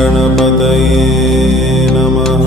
गणपतये नमः।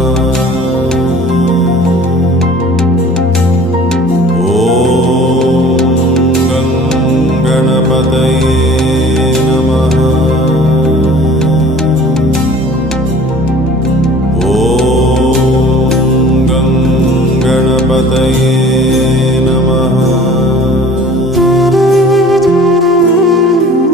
ॐ गणपतये नमः। ॐ गणपतये नमः।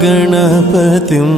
महागणपतिं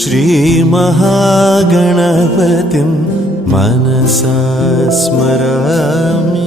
श्रीमहागणपतिं मनसा स्मरामि।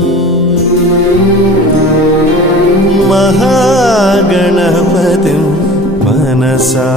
महागणपतिं मनसा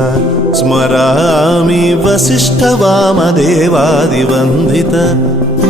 स्मरामि। वसिष्ठवामदेवादिवन्दित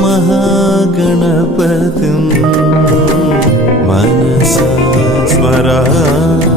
महागणपतिं मनसा स्मरामि।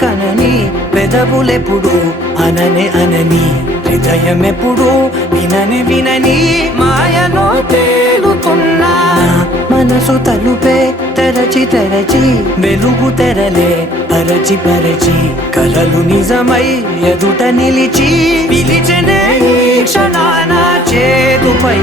కనని పెదవులెప్పుడు అననే అనని హృదయమెప్పుడు వినని వినని మాయలో తేలుతున్నా మనసు తలుపే తెరచి తెరచి వెలుగు తెరలే పరచి పరచి కలలు నిజమై ఎదుట నిలిచి పిలిచెనే ఈ క్షణాన చేదుపై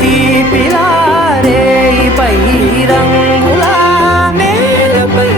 తీపిలారే పై రంగులా నేలపై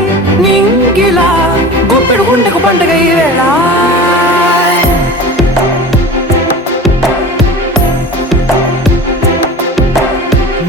నింగిలా గుప్పెడు గుండెకు పండుగ ఈ వేళ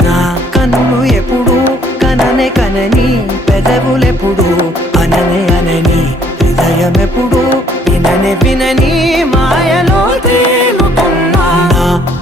నా కన్నులు ఎప్పుడు కననే కనని పెదవులెప్పుడు అననే అనని హృదయమెప్పుడు విననే వినని మాయలో తేలుతున్నా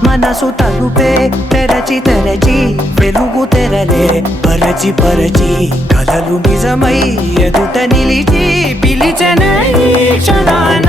మనసు తలుపే తెరచి తెరచి వెలుగు తెరలే పరచి పరచి కలలు నిజమై ఎదుట నిలిచి పిలిచెనే ఈ క్షణాన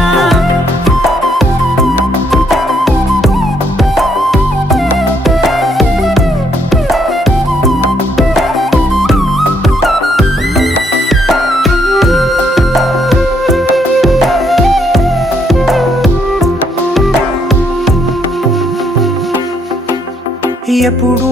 ఎప్పుడూ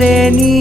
లేని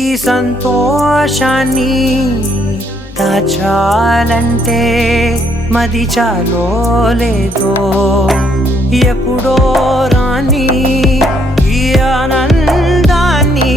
ఈ సంతోషాన్ని దాచాలంటే మది చాలో లేదో ఎప్పుడో రాని ఈ ఆనందాన్ని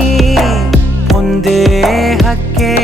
పొందే హక్కే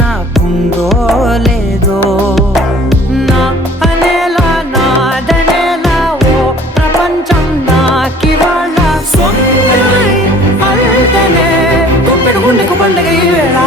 నాకుందో లేదో నా అనేలా నాదనేలా ఓ ప్రపంచం నాకివాళ్ళ గుండెకు పండుగ ఈ వేళ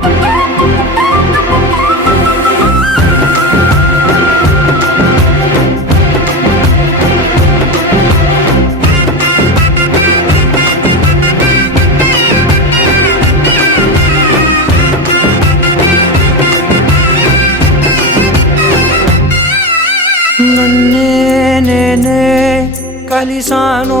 కలిసానో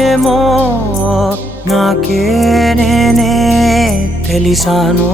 ఏమో నాకే నేనే తెలిసానో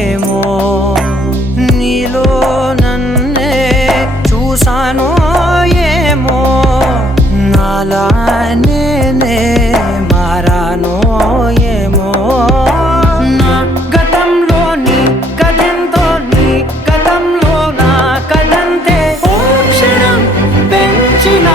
ఏమో నీలో నన్నే చూసానో ఏమో నాలా నేనే మారానో ఏమో నా గతంలోని కథంతో నీ గతంలో నా కథంతే ఓ క్షణం పెంచిన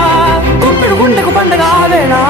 గుప్పెడు గుండెకు పండగ ఆవేనా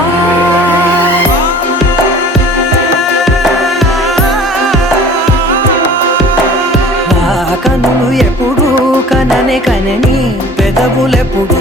కనులు ఎప్పుడు కననే కనని పెదవులెప్పుడు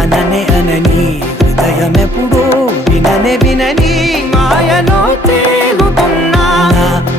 అననే అనని హృదయం ఎప్పుడు విననే వినని మాయలో తేలుతున్నా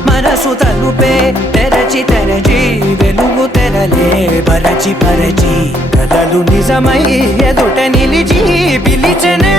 మనసు తలుపే తెరచి తెరచి వెలుగు తెరలే పరచి పరచి కలలు నిజమై ఎదుట నిలిచి పిలిచనే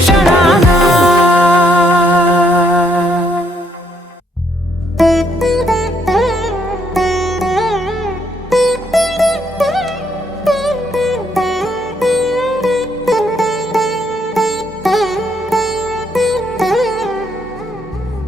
క్షణానా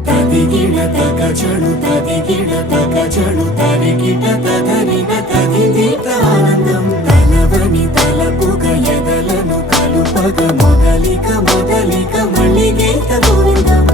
తదిగిడ తగచడు తదిగిడ తగచడు తరిగిట తదరిన తదిదీత ఆనందం తలవని తలపుగ ఎదలను కలుపగ మొదలిక మొదలిక మళ్ళీ గీత గోవిందం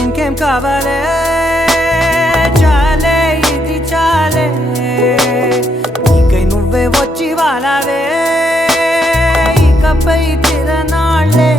ఇంకేం కావాలే చాలే ఇది చాలే నీకై నువ్వే వచ్చి వాలావే ఇకపై తిరనాళ్ళే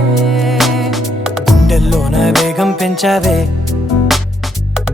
గుండెల్లోన వేగం పెంచావే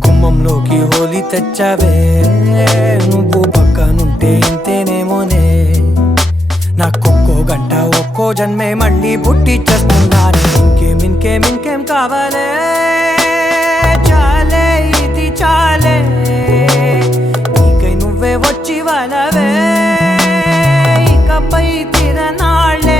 గుమ్మంలోకి హోలీ తెచ్చావే నువ్వు పక్కనుంటే ఇంతేనేమోనే నాకొక్కో గంట ఒక్కో జన్మే మళ్ళీ పుట్టి చేస్తున్నాను ఇంకేం కావాలే చాలే ఇది చాలే నీకై నువ్వే వచ్చి వాళ్ళవే ఇకపై తిరనాళ్ళే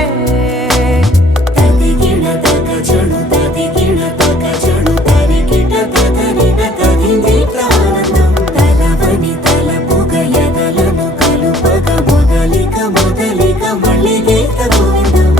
తదిగిడ తగచడు తదిగిడ తగచడు తరిగిట తదరిన తదిదీత ఆనందం తలవని తలపుగ ఎదలను కలుపగ మొదలిక మొదలిక మళ్ళీ గీత గోవిందం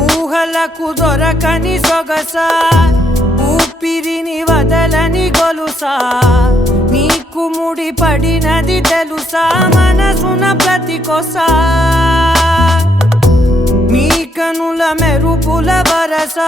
ఊహలకు దొరకని సొగసా ఊపిరిని వదలని గొలుసా నీకు ముడి పడినది తెలుసా మనసున ప్రతి కొసా నీ కనుల మెరుపుల వరస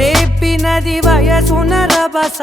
రేపినది వయసున రభస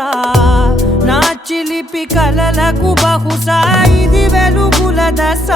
నా చిలిపి కలలకు బహుశా ఇది వెలుగుల దశ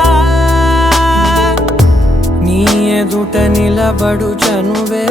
నీ ఎదుట నిలబడు చనువే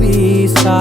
వీసా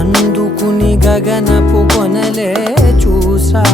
అందుకుని గగనపు కొనలే చూసా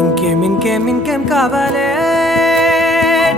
ఇంకేం కావాలే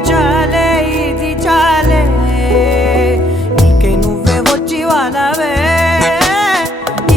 చాలే ఇది చాలే నీకై నువ్వే వచ్చి వాళ్ళవే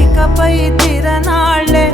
ఇకపై తిరనాళ్ళే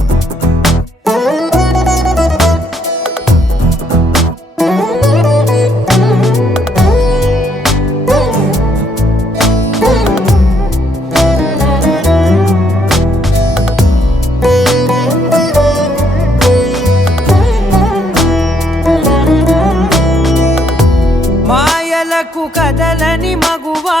మాయలకు కదలని మగువా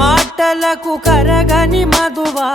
మాటలకు కరగని మధువా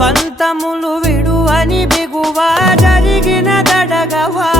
పంతములు విడువని బిగువా జరిగిన దడగవా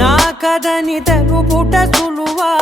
నా కథని తెలుపుట సులువా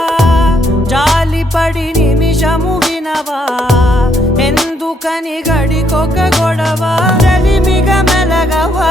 జాలిపడి నిమిషము వినవా ఎందుకని గడికొక గొడవ రలిమిగ మెలగవా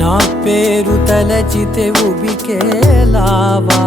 నా పేరు తలచితే ఉబికేలావా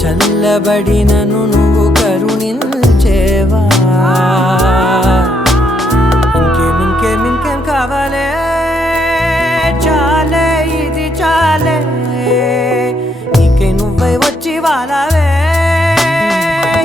చల్లబడినను నువ్వు కరుణించేవా ఇంకేం కావాలే చాలే ఇది చాలే నీకై నువ్వై వచ్చి వాళ్ళవే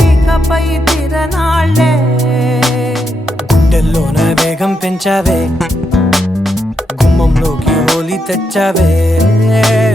ఇకపై తిరనాళ్ళే గుండెల్లోన వేగం పెంచావే గుమ్మంలోకి హోలీ తెచ్చావే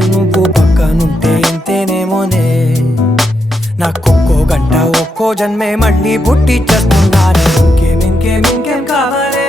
నువ్వు పక్కనుంటే ఇంతేనేమోనే నాకొక్కో గంట ఒక్కో జన్మే మళ్ళీ పుట్టి చేస్తున్నాను ఇంకేం కావాలే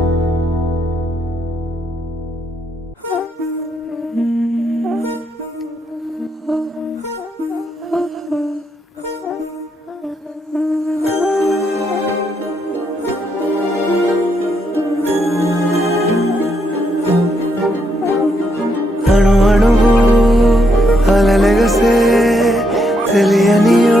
తెలియనియో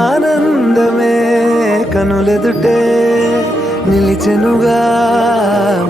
ఆనందమే కనులెదుటే నిలిచెనుగా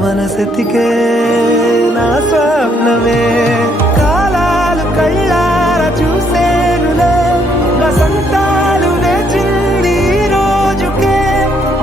మనసెతికే నా స్వప్నమే కాలాలు కళ్ళార చూసేనులే వసంతాలు వేచింది ఈ రోజుకే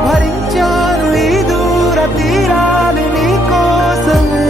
భరించాను ఈ దూర తీరాలు నీ కోసమే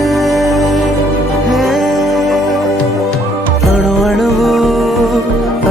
అణు అణువు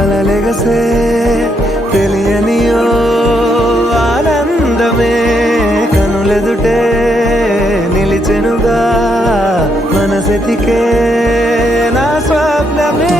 అలలెగసే తెలియనియో ఆనందమే కనులెదుటే నిలిచెనుగా మనసెతికే నా స్వప్నమే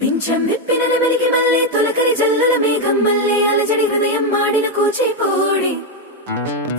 పింఛం విప్పిన నెమలికి మల్లె తొలకరి జల్లుల మేఘం మల్లె అలజడి హృదయం మాడిన కూచిపూడి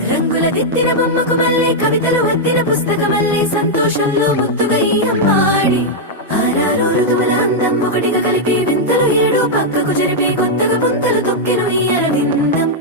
రంగుల దిద్దిన బొమ్మకు మల్లె కవితలు వద్దిన పుస్తక మల్లె సంతోషంలో ముద్దుగా ఈ అమ్మాడి ఆరారు ఋతువుల అందం ఒకటిగా కలిపి వింతలు ఏడు పక్కకు జరిపే కొత్తగా పుంతలు తొక్కెను ఈ అరవిందం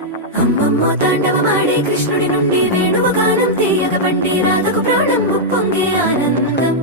అమ్మమ్మో తాండవమాడే కృష్ణుడి నుండి వేణువ గానం తీయగ పండి రాధకు ప్రాణం ఉప్పొంగే ఆనందం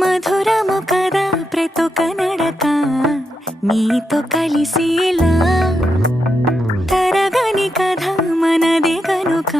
మధురము కదా ప్రతొక నడక నీతో కలిసేలా తరగని కథ మనదే కనుక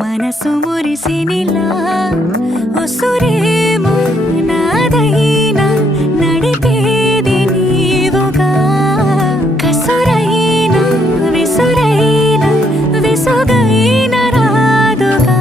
మనసు మురిసినిలా ఒసురేమో నాదైనా నడిపేది నీవుగా కసురైనా విసురైనా విసుగైన రాదుగా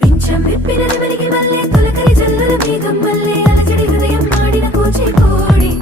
పింఛం విప్పిన నెమలికి మల్లె తొలకరి జల్లుల మేఘం మల్లె అలజడి హృదయం మాడిన కూచిపూడి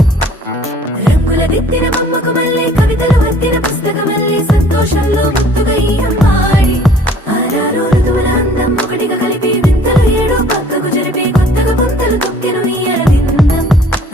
రంగుల దిద్దిన బొమ్మకు మల్లె కవితలు వద్దిన పుస్తక మల్లె సంతోషంలో ముద్దుగా ఈ అమ్మాడి ఆరారు ఋతువుల అందం ఒకటిగా కలిపి వింతలు ఏడు పక్కకు జరిపే కొత్తగా పుంతలు తొక్కెను ఈ అరవిందం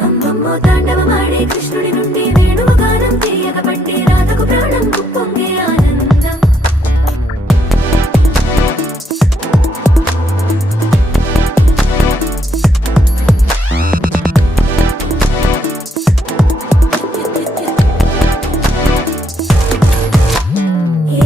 అమ్మమ్మో తాండవమాడే కృష్ణుడి నుండి వేణువ గానం తీయగ పండి రాధకు ప్రాణం ఉప్పొంగే ఆనందం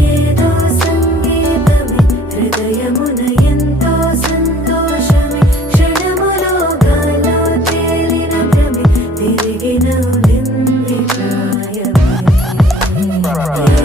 ఏదో సంగీతమే హృదయమున ఎంతో సంతోషమే క్షణములో గాలో తేలిన భ్రమే తిరిగి నవ్వింది ప్రాయమే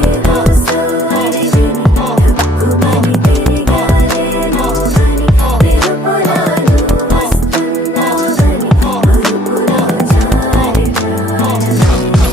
ఏదో సవ్వడిని హక్కుమని తిరిగాలేను అని వెలుపులాను వస్తున్నావు అని అరుపులో జారి ప్రాయమే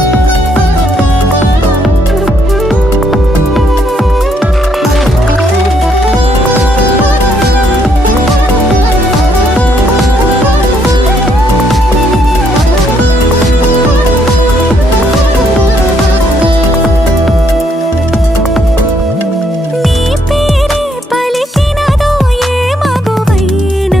నీ పేరే పలికినదో ఏ మగువైనా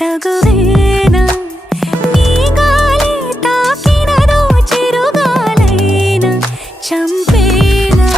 తగువేనా నీ గాలి తాకినదో చిరుగాలైనా చంపేనా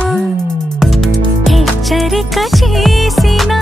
హెచ్చరిక చేసినా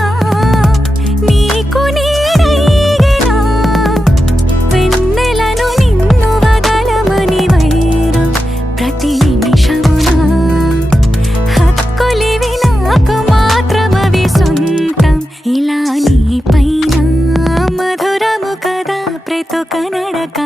నీకు నీడైనా వెన్నెలను నిన్ను వదలమని వైరం ప్రతి నిమిషమునా హక్కులివి నాకు మాత్రమవి సొంతం ఇలా నీ పైన మధురము కదా ప్రతొక నడక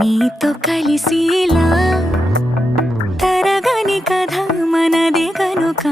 నీతో కలిసేలా తరగని కథ మనదే కనుక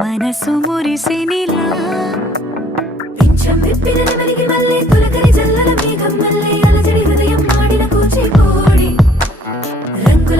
మనసు మురిసినిలా పింఛం విప్పిన నెమలికి మల్లె తొలకరి జల్లుల మేఘం మల్లె అలజడి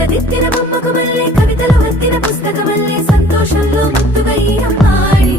రంగుల దిద్దిన బొమ్మకు మళ్ళీ కవితలు వత్తిన పుస్తకమల్లే సంతోషంలో ముద్దుగా ఈ అమ్మాడి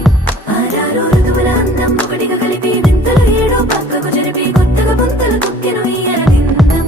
ఆరారు ఋతువుల అందం ఒకటిగా కలిపి వింతలు ఏడో పక్కకు జరిపి కొత్తగా పుంతలు తొక్కెను ఈ అరవిందం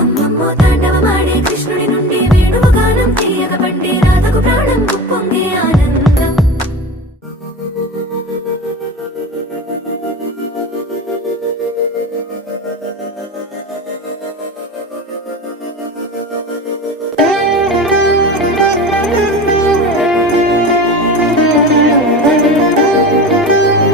అమ్మమ్మో తాండవమాడే కృష్ణుడి నుండి వేణువు గానం తీయగ పండి రాధకు ప్రాణం పొంగే ఆనందం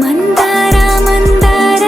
మందార మందార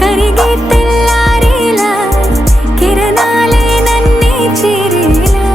కరిగే తెల్లారేలా కిరణాలే నన్నే చేరేలా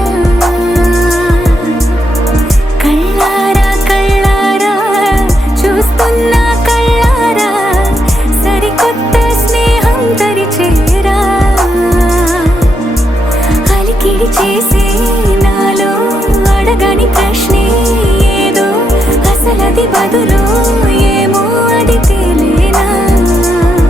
కళ్ళారా కళ్ళారా చూస్తున్నా కళ్ళారా సరికొత్త స్నేహం తరిచేరా అలికిడి చేసే నాలో అడగని ప్రశ్నే ఏదో అసలది బదులు ఏమో అది తేలేనా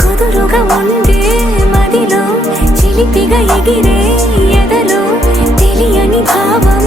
కుదురుగా ఉండే మదిలో చిలిపిగా ఎగిరే ఎదలో తెలియని భావం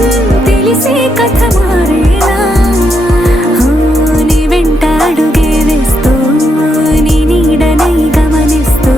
తెలిసే కథ మారేనా నీ వెంట అడుగే వేస్తూ నీ నీడనై గమనిస్తూ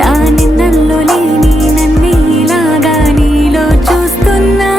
నా నిన్నల్లో లేని నన్నే ఇలాగా నీలో చూస్తున్నా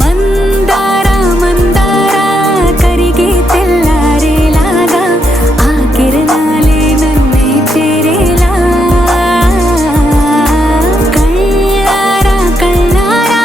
మందార మందార కరిగే తెల్లారేలాగా ఆ కిరణాలే నన్నే చేరేలా కళ్ళారా కళ్ళారా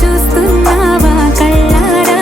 చూస్తున్నావా కళ్ళారా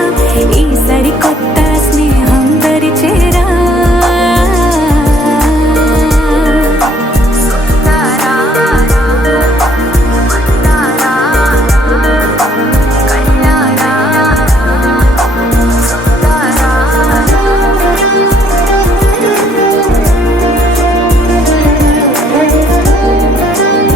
ఈ సరికొత్త స్నేహం దరిచేరా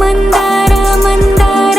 మందార మందార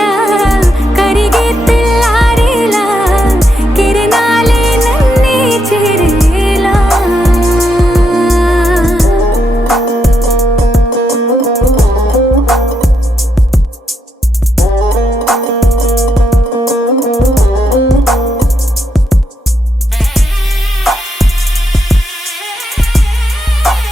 కరిగే తెల్లారేలా కిరణాలే నన్నే చేరేలా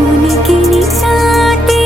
ఉనికిని చాటే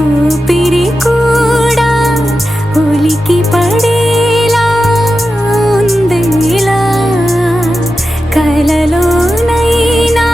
ఊపిరి కూడా ఉలికి పడేలా ఉందేలా కలలోనైనా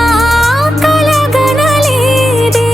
కలగనలేదే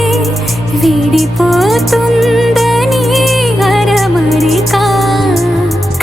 విడిపోతుందని అరమరిక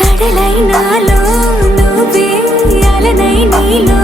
కడలైనాలో నువ్వే అలనై నీలో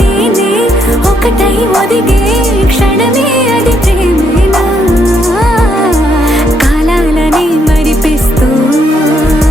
నేనే ఒకటై ఒదిగే క్షణమే అది ప్రేమేనా కాలాలని మరిపిస్తూ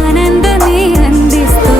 ఆనందమే అందిస్తూ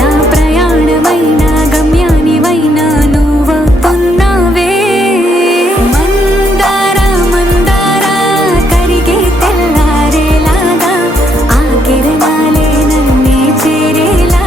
నా ప్రయాణమైన గమ్యానివైనా నువ్వవుతున్నావే మందార మందార కరిగే తెల్లారేలాగా ఆ కిరణాలే నన్నే చేరేలా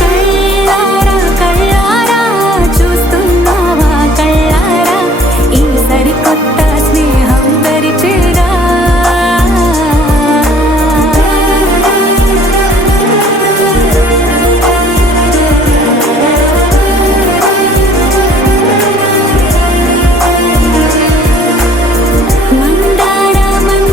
కళ్ళారా కళ్ళారా చూస్తున్నావా కళ్ళారా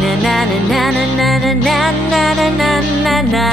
na na na na na na na na na na na.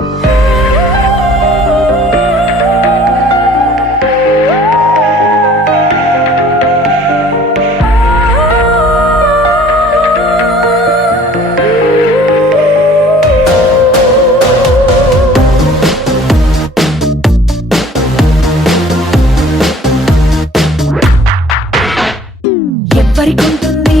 ఎవరికుంటుంది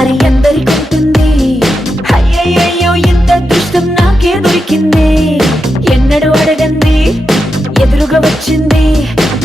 అది ఎందరికుంటుంది అయ్యయ్యో ఎంత దృష్టం నాకే దొరికింది ఎన్నడూ అడగంది ఎదురుగా వచ్చింది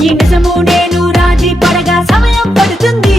ఈ నిజము నేను రాజీ పడగా సమయం పడుతుంది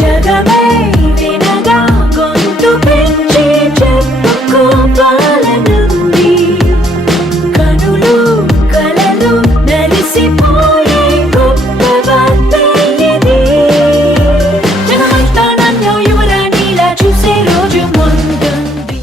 జగమే వినగా గొంతు పెంచి చెప్పుకోవాలనుంది కనులు కలలు నలిసిపోయే గొప్ప వార్త ఇది జగమంతా నన్ను యువరాణిలా చూసే రోజు ముందుంది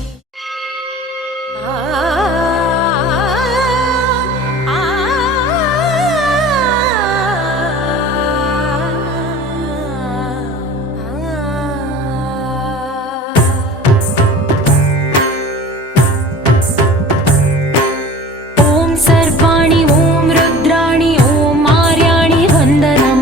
ఓం సర్వాణి ఓం రుద్రాణి ఓం ఆర్యాణి వందనం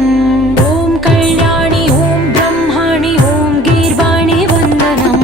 ఓం కళ్యాణి ఓం బ్రహ్మాణి ఓం గీర్వాణి వందనం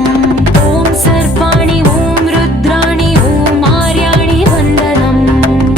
ఓం సర్వాణి ఓం రుద్రాణి ఓం ఆర్యాణి వందనం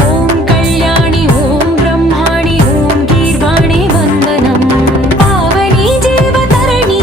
ఓం కళ్యాణి ఓం బ్రహ్మాణి ఓం గీర్వాణి వందనం పావని జీవతరణి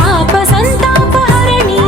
పాప సంతాపహరణి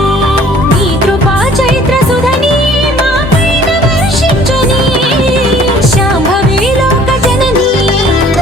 నీ కృపా చైత్ర సుధని మా పైన వర్షించని శాంభవి లోక జనని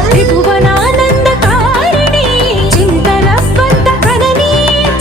త్రిభువనానందకారిణి చింతన స్వంత కనని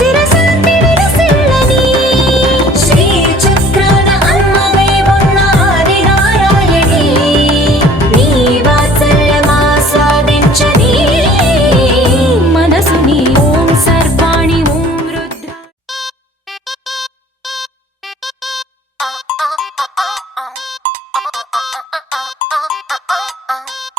చిరశాంతి విలసిల్లని శ్రీ చక్రాన అమ్మవే ఉన్న ఆదినారాయణి నీ వాత్సల్యమాస్వాదించని మనసుని ఓం సర్వాణి ఓం రుద్ర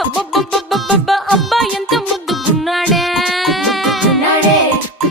అబ్బబ్బబ్బబ్బబ్బ అబ్బా ఎంత ముద్దుగున్నాడే గున్నాడే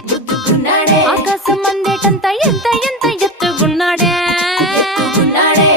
గుద్దుగున్నాడే ఆకాశం అందేటంత ఎంత ఎంత ఎత్తుగున్నాడే గున్నాడే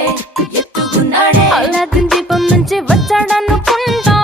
ఎత్తుగున్నాడే అల్లాదిన్ దీపం నుంచి వచ్చాడనుకుంటా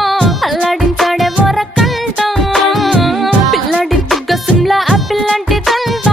అల్లాడించాడే వరకంట పిల్లాడి బుగ్గ సిమ్లా ఆపిల్ లాంటి దంట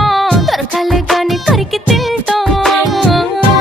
దొరకాలే గాని కరికి తింటా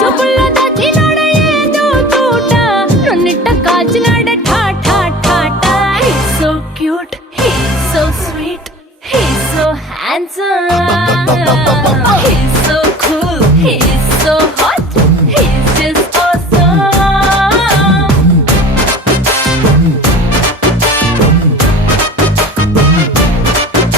చూపుల్లో దాచినాడే ఏదో తూట నన్నిట్ట కాచినాడే ఠా ఠా ఠా ఠా He's so cute, he's so sweet, he's so handsome, he's so cool, he's so hot, he's just awesome.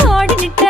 కోడినిట్ట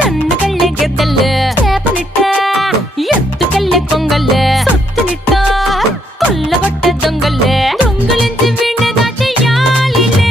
తన్ను కళ్ళే గెద్దల్లు చేపనిట్ట ఎత్తు కళ్ళే కొంగల్లే సొత్తునిట్ట కొల్లగొట్ట దొంగల్లే దొంగలించి వీణ్ణే దాచెయ్యాలిలే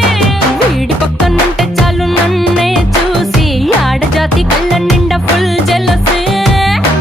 వీడి పక్కనుంటే చాలు నన్నే చూసి ఆడజాతి కళ్ళ నిండా ఫుల్ జెలసీ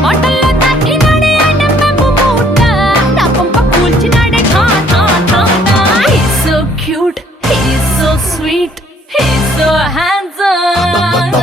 మాటల్లో దాచినాడే అడమ్మెమ్ము మూట నా పంప కూల్చినాడే ఠా ఠా ఠా ఠా He's so cute, he's so sweet, he's so handsome,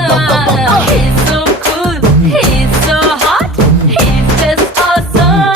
he's so cool, he's so hot, he's just awesome.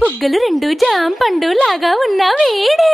బుగ్గలు రెండు జాం పండు లాగా ఉన్న వీడే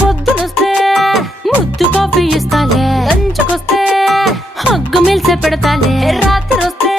పొద్దునొస్తే ముద్దు కాఫీ ఇస్తాలే లంచ్కొస్తే హగ్గు మిల్సే పెడతాలే రాత్రి వస్తే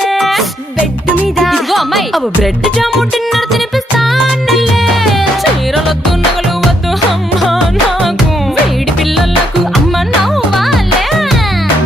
బెడ్ మీద అమ్మాయి అవి బ్రెడ్ జాము డిన్నర్ తినిపిస్తానులే చీరలొద్దు నగలు వద్దు అమ్మా నాకు వేడి పిల్లలకు అమ్మ నవ్వాలే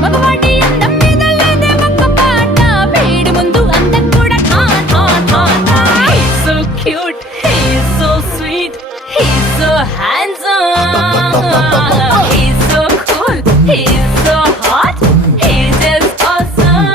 మగవాడి అందం మీద లేదే ఒక్క పాట వేడి ముందు అందం కూడా ఠా ఠా ఠా ఠా He's so cute, he's so sweet, he's so handsome, he's so cool, he's so hot, he's just awesome.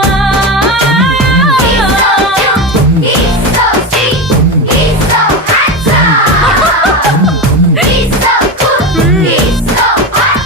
He's so sweet, he's so handsome, he's so cool, he's so hot,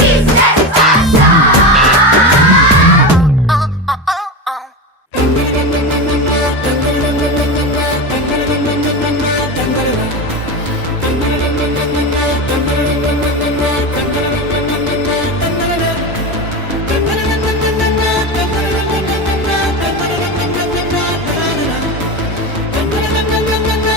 he's just awesome.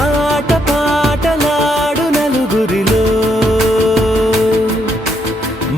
ఆట పాటలాడు నలుగురిలో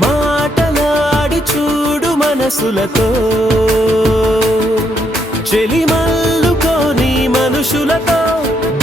మాటలాడి చూడు మనసులతో చెలిమల్లుకోని మనుషులతో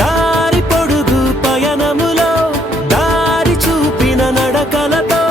దారి పొడుగు పయనములో దారి చూపిన నడకలతో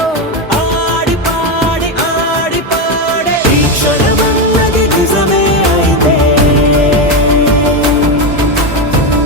ఆడి పాడే ఈ క్షణమన్నది నిజమే అయితే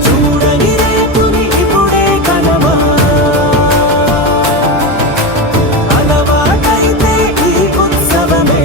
చూడని రేపుని ఇప్పుడే కలవా అలవాటైతే ఈ ఉత్సవమే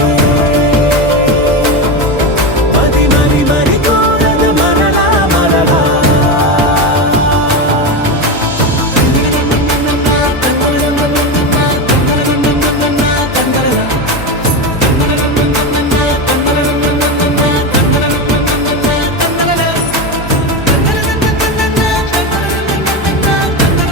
మరి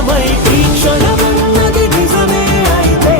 నిజమై ఈ క్షణమున్నది నిజమే అయితే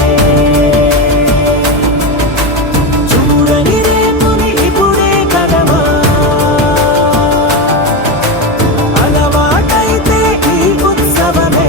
చూడని రేపుని ఇప్పుడే కదమా అలవాటైతే ఈ ఉత్సవమే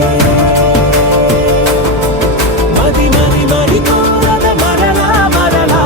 మది మది మరి కోరద మరలా మరలా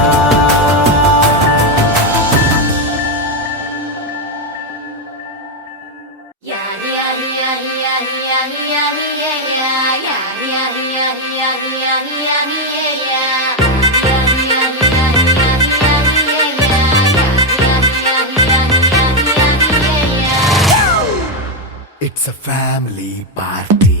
It's a family party.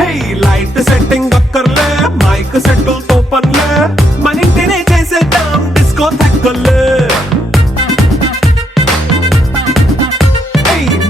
Hey, light setting అక్కర్లే మైక్ సెట్టుల్ తో పర్లే మన ఇంటినే చేసేద్దాం డిస్కో థక్కర్లే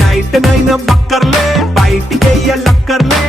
నైట్ నైన్ బక్కర్లే బయటికి వెయ్యలక్కర్లే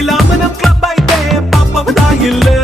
ఇలా మనం క్లబ్ అయితే పాప దాయిల్లే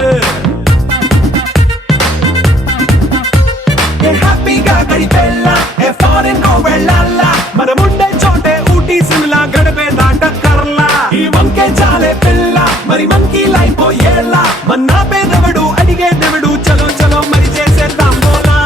ఏ హ్యాపీగా గడిపెళ్ళ ఏ ఫారెన్ కో వెళ్ళాల మనం ఉండే చోటే ఊటీ సిమ్లా గడిపే దాటక్కర్లా ఈ వంకే చాలే పిల్ల మరి మంకీ లైఫ్ ఏళ్ళ మన్నా పేదవడు అడిగే దేవుడు చలో చలో మరి చేసేద్దాం బోలా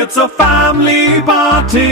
it's a family party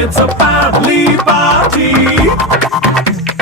It's a family party.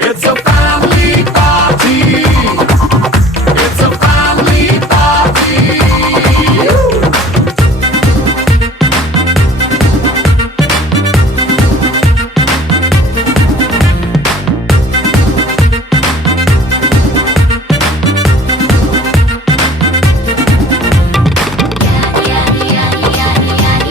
It's a family party. It's a family party.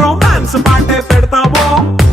Romance పాటే పెడతావో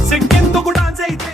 సిగ్గెందుకు డాన్స్ అయితే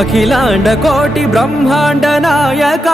అఖిలాండ కోటి బ్రహ్మాండ నాయక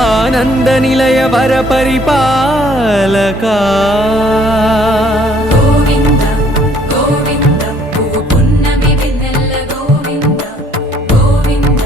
ఆనంద నిలయ వర పరిపాలక గోవింద గోవింద పువ్వు పున్నమి వెన్నెల గోవింద గోవింద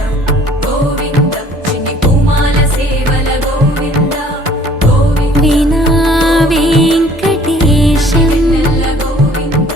గోవింద చిన్ని పూమాల సేవల గోవింద గోవింద వినా వెంకటేశం వెన్నెల గోవింద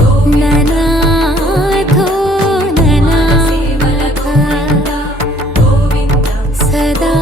గోవింద ననాథో సేవల గోవింద గోవింద సదా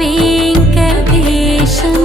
వెంకటేశం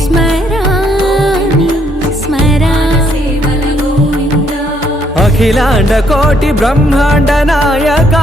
స్మరామి స్మరామి సేవల గోవింద అఖిలాండ కోటి బ్రహ్మాండ నాయక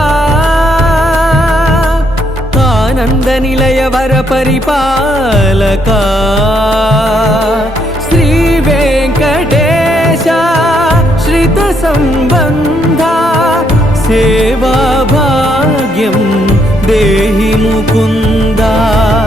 ఆనంద నిలయ వర పరిపాలక శ్రీ వెంకటేశ శ్రిత సంబంధ సేవా భాగ్యం దేహి ముకుంద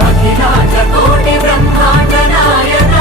అఖిలాండ కోటి బ్రహ్మాండ నాయక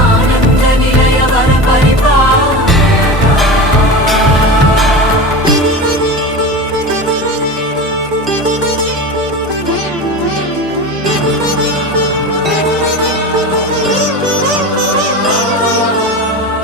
ఆనంద నిలయ వర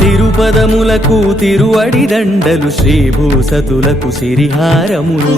తిరుపదములకు తిరువడి దండలు శ్రీభూసతులకు సిరిహారములు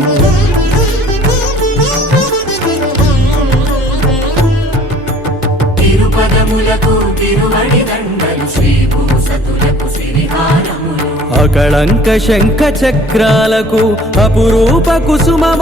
తిరుపదములకు తిరువడి దండలు శ్రీభూసతులకు సిరిహారములు అకళంక శంఖ చక్రాలకు అపురూప కుసుమమాలికలు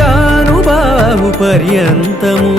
అజానుబాహు పర్యంతము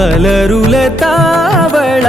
అలరుల తావళహారములు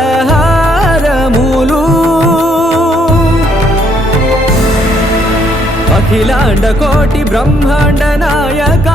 అఖిలాండ కోటి బ్రహ్మాండ నాయక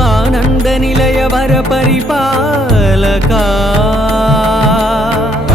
ఆనంద నిలయ వర పరిపాలక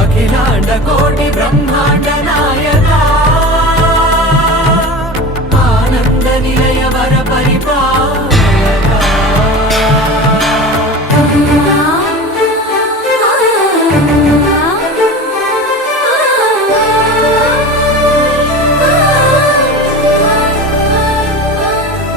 అఖిలాండ కోటి బ్రహ్మాండ నాయక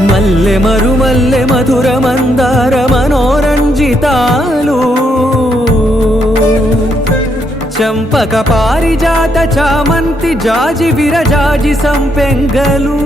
మల్లె మరుమల్లె మధుర మందార మనోరంజితాలు చంపక పారిజాత చామంతి జాజి విరజాజి సంపెంగలు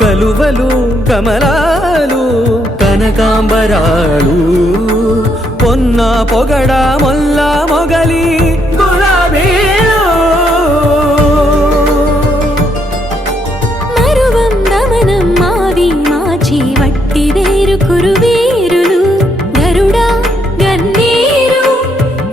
కలువలు కమలాలు కనకాంబరాలు పొన్న పొగడ మొల్ల మొగలి గులాబీలు మరువం దమనం మావి మాచి వట్టి వేరు కురువీరులు గరుడా గన్నీరు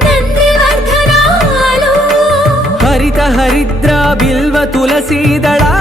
నందివర్ధనాలు హరిత హరిద్ర బిల్వ తులసీదళాలు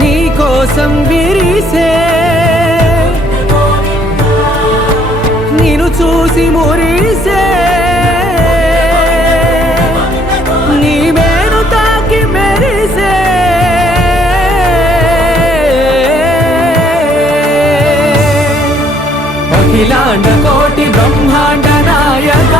నీ కోసం విరిసే నిన్ను చూసి మురిసే నీ మేను తాకి మెరిసే అఖిలాండ కోటి బ్రహ్మాండ నాయక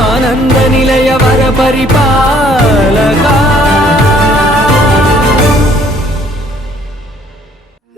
ఆనంద నిలయ వర పరిపాలక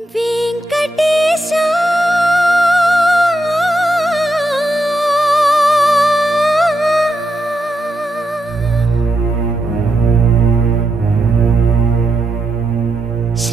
వెంకటేశ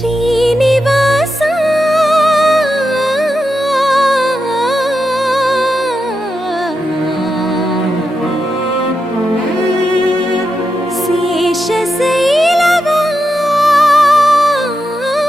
శ్రీనివాస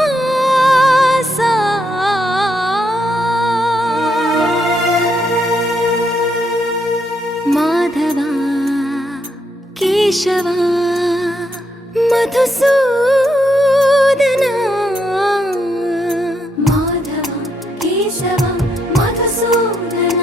శేషశైలవాస మాధవ కేశవ మధుసూదన మాధవ కేశవ మధుసూదన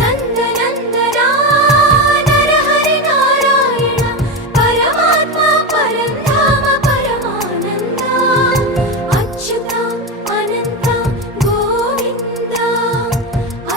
నందనందన నరహరి నారాయణ పరమాత్మ పరంధామ పరమానంద అచ్యుత అనంత గోవింద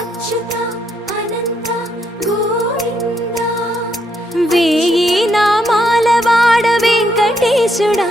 అచ్యుత అనంత గోవింద వేయి నామాల వాడ వెంకటేశుడా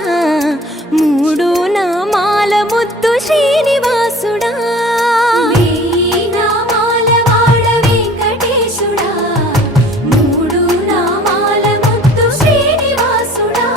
మూడు నామాల ముద్దు శ్రీనివాసుడా వేయి నామాల వాడ వెంకటేశుడా మూడు నామాల ముద్దు శ్రీనివాసుడా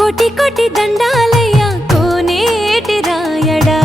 కోటి కోటి దండాలయ్య కోనేటి రాయడా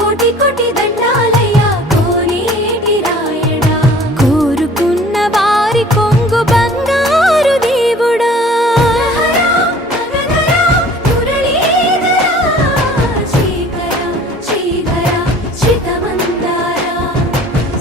కోటి కోటి దండాలయ్య కోనేటి రాయడా కోరుకున్న వారి కొంగు బంగారు దేవుడా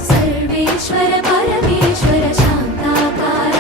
సర్వేశ్వర పరమేశ్వర శాంతాకార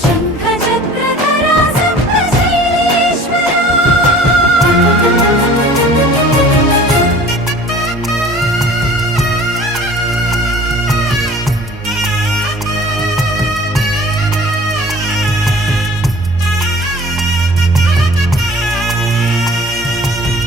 శంఖ చక్రధర సప్తశైలేశ్వర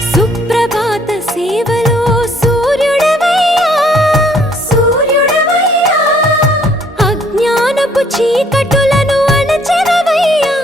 సుప్రభాత సేవలో సూర్యుడవయ్యా సూర్యుడవయ్యా అజ్ఞానపు చీకటులను అణచెదవయ్యా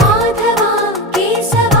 మాధవ కేశవ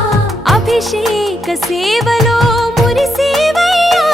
అభిషేక సేవలో మురిసేవయ్యా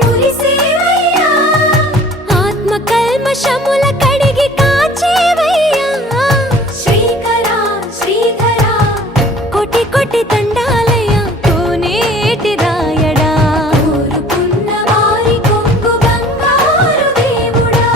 మురిసేవయ్యా ఆత్మ కల్మషముల కడిగి కాచేవయ్యా శ్రీకర శ్రీధర కోటి కోటి దండాలయ కోనేటి రాయడా కోరుకున్న వారి కొంగు బంగారు దేవుడా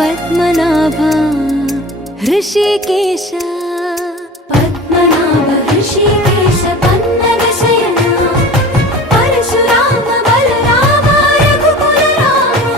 పద్మనాభ హృషికేశ పద్మనాభ హృషికేశ పన్నగ శయన పరశురామ బలరామ రఘుకుల రామ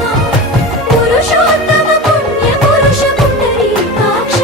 పురుషోత్తమ పుణ్య పురుష పుండరీకాక్ష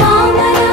వామన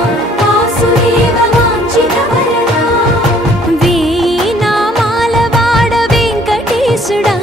వాసుదేవ వాంఛిత వరద వేయి నామాల వాడ వెంకటేశుడా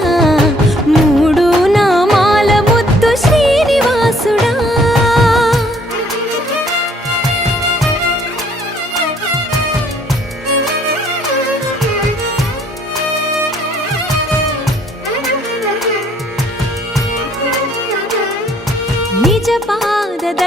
మూడు నామాల ముద్దు శ్రీనివాసుడా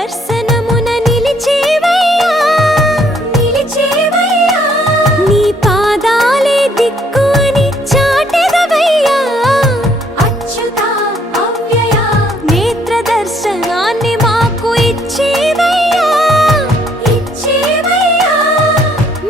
దర్శనమున నిలిచేవయ్యా నిలిచేవయ్యా నీ పాదాలే దిక్కు అని చాటెదవయ్యా అచ్యుత అవ్యయ నేత్ర దర్శనాన్ని మాకు ఇచ్చేవయ్యా ఇచ్చేవయ్యా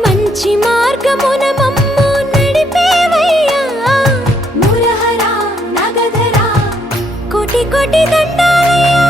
మంచి మార్గమున మమ్ము నడిపేవయ్యా మురహర నగధర కోటి కోటి దండాలయ్యా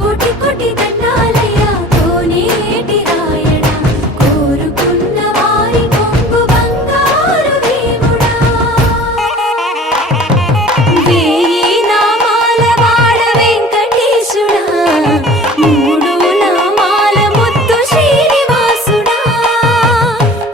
కోటి కోటి దండాలయ్యా కోనేటి రాయడ కోరుకున్న వారి కొంగు బంగారు దేవుడా వేయి నామాల వాడ వెంకటేశుడా మూడు నామాల ముద్దు శ్రీనివాసుడా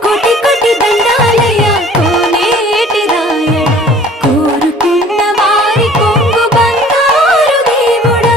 కోటి కోటి దండాలయ్యా కోనేటి రాయడ కోరుకున్న వారి కొంగు బంగారు దేవుడా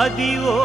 అదివో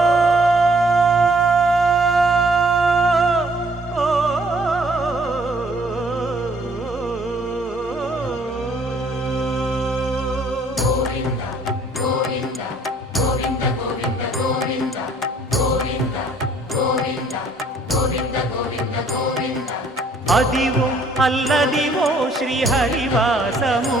అదివో అల్లదివో శ్రీహరివాసము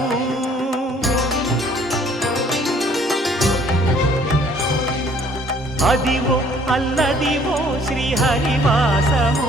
అదివో అల్లదివో శ్రీహరివాసము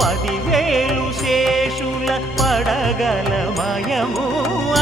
10,000 శేషుల పడగలమయము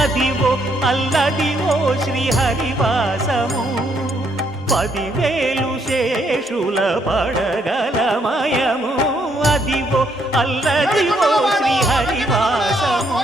అదివో అల్లదివో శ్రీహరివాసము 10,000 శేషుల పడగలమయము అదివో అల్లదివో శ్రీహరివాసము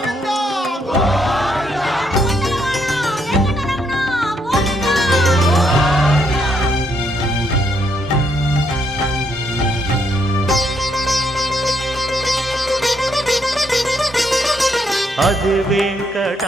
అది వెంకటాచలమఖిలో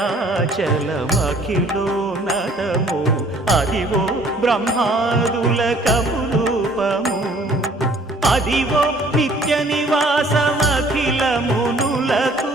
నటము అదివో బ్రహ్మాదుల కపురూపము అదివో నిత్య నివాసమఖిల మునులకు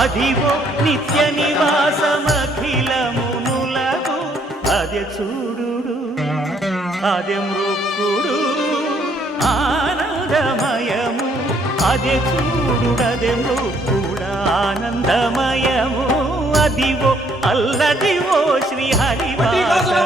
అదివో నిత్య నివాసమఖిల మునులకు అదే చూడు అదే మృక్కుడు ఆనందమయము అదే చూడుడదే మృక్కుడ ఆనందమయము అదివో అల్లదివో శ్రీహరివాసము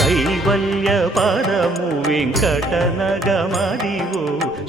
కైవల్య పరము వెంకటనగమదివో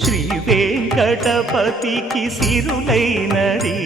శ్రీ వెంకటపతికి సిరులైనది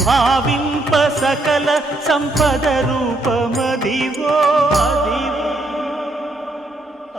భావింప సకల సంపద రూపమదివో అదివో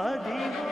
అదివో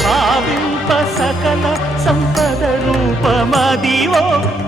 భావింప సకల సంపద రూపమదివో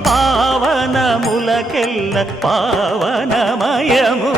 పావనములకెల్ల పావనమయము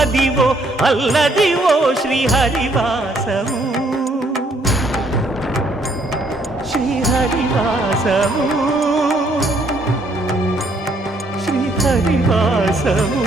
అదివో అల్లదివో శ్రీహరివాసము శ్రీహరివాసము శ్రీహరివాసము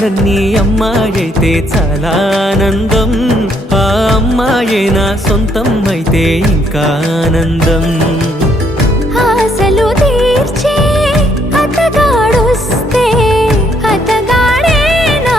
ఇష్టాలన్నీ అమ్మాయైతే చాలా ఆనందం, ఆ అమ్మాయే నా సొంతం అయితే ఇంకా ఆనందం. ఆశలు తీర్చే అతగాడొస్తే అతగాడే నా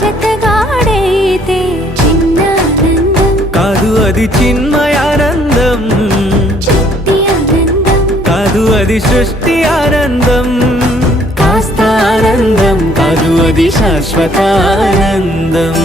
జతగాడైతే చిన్నానందం కాదు అది చిన్మయానందం, చిట్టి ఆనందం కాదు అది సృష్టి ఆనందం, కాస్త ఆనందం కాదు అది శాశ్వత ఆనందం.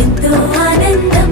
ఎంతో ఆనందం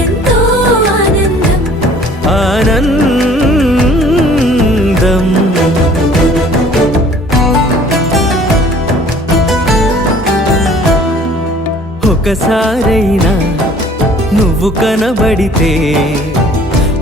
ఎంతో ఆనందం ఆనందం. ఒకసారైనా నువ్వు కనబడితే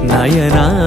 నయనానందం,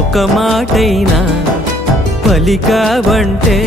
ఒక మాటైనా పలికావంటే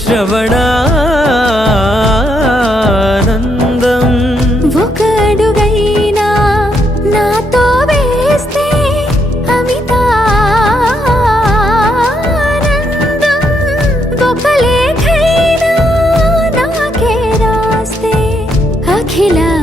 శ్రవణానందం. ఒక అడుగైనా నాతో వేస్తే అమితానందం, ఒక లేఖైనా నాకే రాస్తే అఖిలానందం.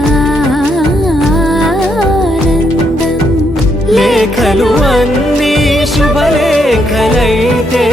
లేఖలు అన్నీ శుభలేఖలైతే,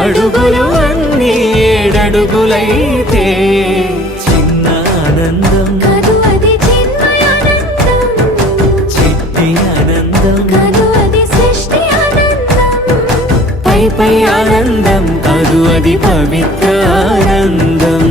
అడుగులు అన్నీ ఏడడుగులైతే చిన్న ఆనందం, కాదు అది చిన్మయానందం, చిట్టి ఆనందం, కాదు అది సృష్టి ఆనందం. పై పై ఆనందం కాదు అది పవిత్ర ఆనందం.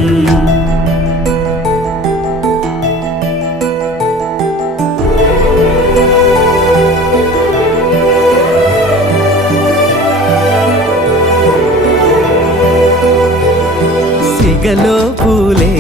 సిగలో పూలే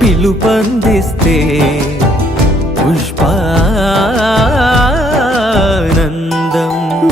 పిలుపందిస్తే పుష్పానందం,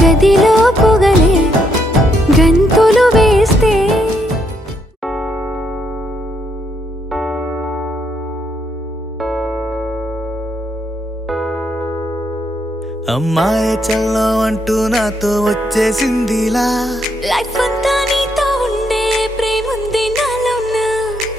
గదిలో పొగలే గంతులు వేస్తే అమ్మాయి చల్లో అంటూ నాతో వచ్చేసిందిలా, లైఫ్ అంతా నీతో ఉండే ప్రేముంది నాలోన,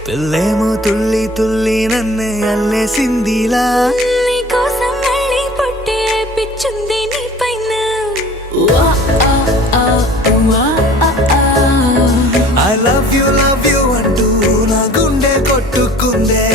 పిల్లేమో తుల్లి తుల్లి నన్నే అల్లేసిందిలా. నీకోసం మళ్ళీ పుట్టే పిచ్చుంది నీ పైన. ఐ లవ్ యూ అంటూ నా గుండె కొట్టుకుందే,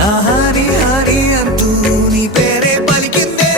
నా హరి హరి అంటూ నీ పేరే పలికిందే.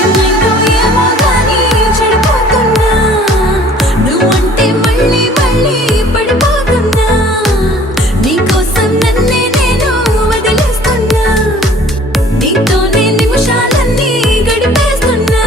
ఏమైందో ఏమో గానీ చెడిపోతున్నా, నువ్వంటే మళ్ళీ మళ్ళీ పడిపోతున్నా, నీకోసం నన్నే నేను వదిలేస్తున్నా, నీతోనే నిమిషాలన్నీ గడిపేస్తున్నా.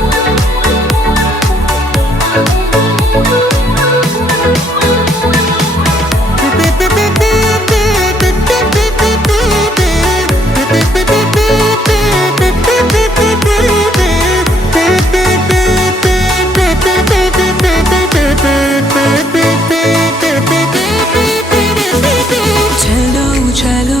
చలో చలో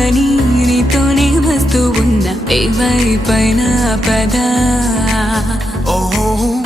అని నీతోనే వస్తూ ఉన్నా, ఏవైపైన పద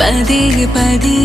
పదే పదే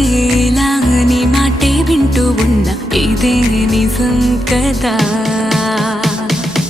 ఇలా నీ మాటే వింటూ ఉన్నా, ఇదే నిజం కదా.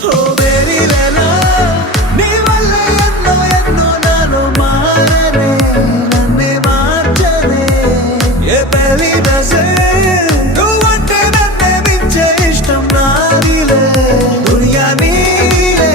ఓ బేబీ లేలా, నీ వల్ల ఎన్నో ఎన్నో నాలో మారనే, నన్నే మార్చనే. ఏ పెళ్లి దశే నువ్వంటే నన్నే మించే ఇష్టం నాదిలే, దునియా నీలే.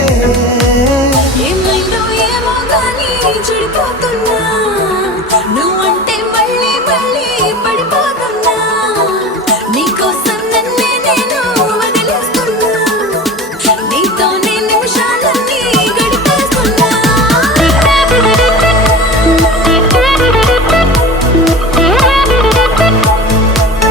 ఏమైందో ఏమో గానీ చెడిపోతున్నా, నువ్వంటే మళ్ళీ మళ్ళీ పడిపోతున్నా, నీకోసం నన్నే నేను వదిలేస్తున్నా.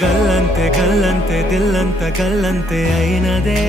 గల్లంతే గల్లంతే దిల్లంత గల్లంతే అయినదే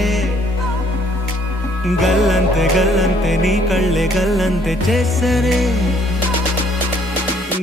గల్లంతే గల్లంతే నీ కళ్ళే గల్లంతే చేసరే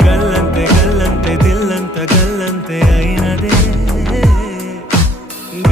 గల్లంతే గల్లంతే దిల్లంత గల్లంతే అయినదే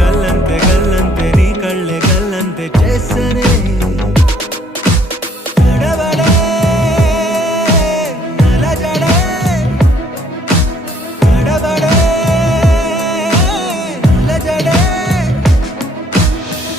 గల్లంతే గల్లంతే నీ కళ్ళే గల్లంతే చేసరే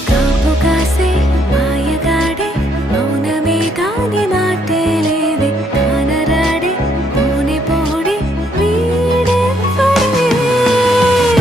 కాపు కాసే మాయగాడే మౌనమే కాని మాటే లేదే కానరాడే పోని పోడి వీడే పడే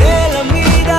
నేల మీద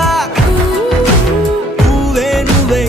నువ్వే నువ్వే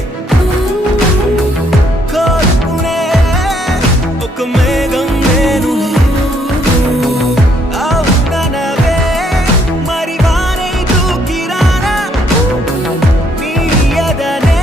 కోరుకునే ఒక మేఘం నేను అవునవే మరి వారే దూకిరానా నీ ఎదనే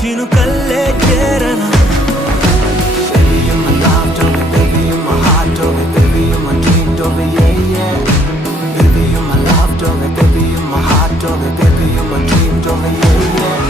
చినుకల్లే చేరనా Baby, you're my love, Dovey, baby, you're my heart, Dovey, baby, you're my dream, Dovey, yeah, yeah. Baby, you're my love, Dovey, baby, you're my heart, Dovey, baby, you're my dream, Dovey, yeah, yeah.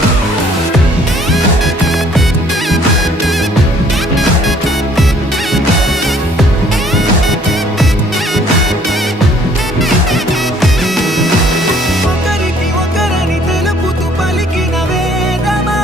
ఒకరికి ఒకరని తెలుపుతూ పలికిన వేదమా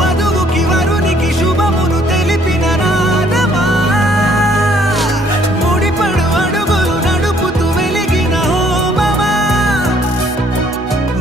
వధువుకి వరునికి శుభమును తెలిపిన నాదమా ముడిపడు అడుగులు నడుపుతూ వెలిగిన హోమమా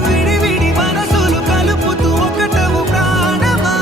విడివిడి మనసులు కలుపుతూ ఒకటవు ప్రాణమా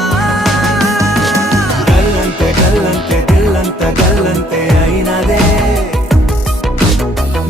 గల్లంతే గల్లంతే దిల్లంత గల్లంతే అయినదే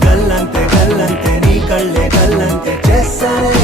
గల్లంతే గల్లంతే నీ కళ్ళే గల్లంతే చేసరే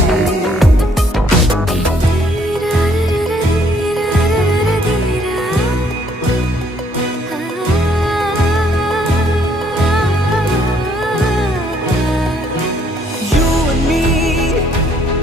You and me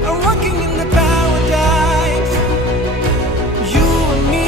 are walking in the paradise. You and me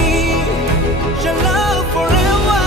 shall love forever.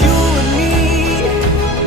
You and me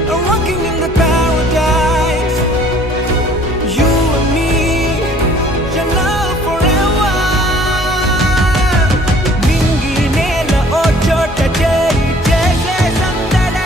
are walking in the paradise. You and me shall love forever. Mingi nela o chota cheri chese sandale.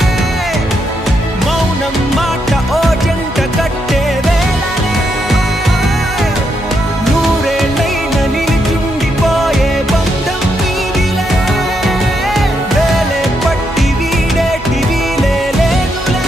మౌనం మాట ఓ జంట కట్టే వేళనే నూరేళ్ళైన నిలిచుండిపోయే బంధం వీధిలే వేలే పట్టి వీడేటి వీలే లేదులే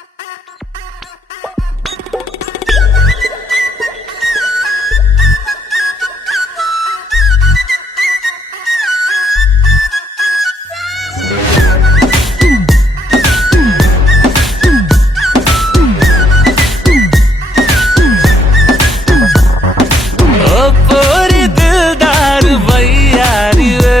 ఓ పోరి దిల్దార్ వయ్యారి వే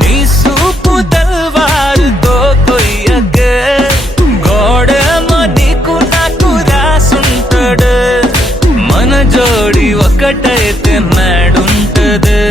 నీ సూపు తల్వారుతో కొయ్యకే గోడేమో నీకు నాకు రాసుంటాడు మన జోడి ఒకటైతే మేడుంటది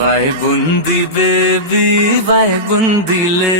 వైబుంది బేబీ వైబుందిలే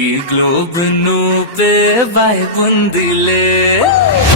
ఈ గ్లోబ్ నువ్వే వైబుందిలే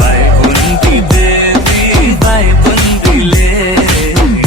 వైబుంది బేబీ వైబుందిలే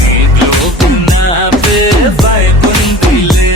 ఈ గ్లోబ్ నాపే వైబుందిలే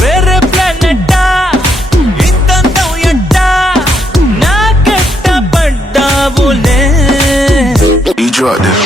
వేరే ప్లానెట్ ఇంతంతం ఎట్టా నాకెట్ట పడ్డావులే You dropped it.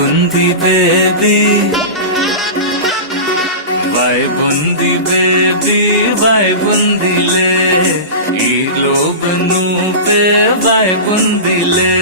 ఉంది బేబీ వైబ్ ఉంది బేబీ వైబ్ ఉందిలే ఈ లోకను వైబ్ ఉందిలే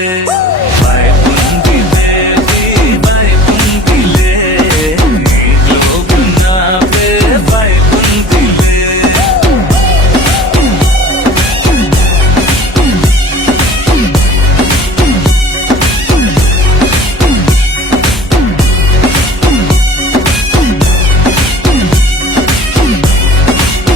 వైబ్ ఉంది బేబీ వైబ్ ఉందిలే ఈ లోకన వైబ్ ఉందిలే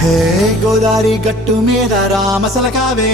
హే గోదారి గట్టు మీద రామసలకావే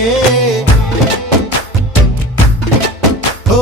ఓ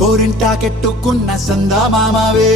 కోరింటా కెట్టుకున్న సందా మామావే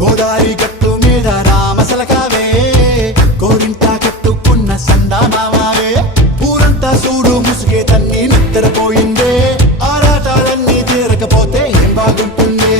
గోదారి గట్టు మీద రామసలకావే కోరింటా కెట్టుకున్న సందా మామావే ఊరంతా చూడు ముసుగే తన్ని నిద్రపోయిందే ఆరాటాలన్నీ తీరకపోతే ఏం బాగుంటుంది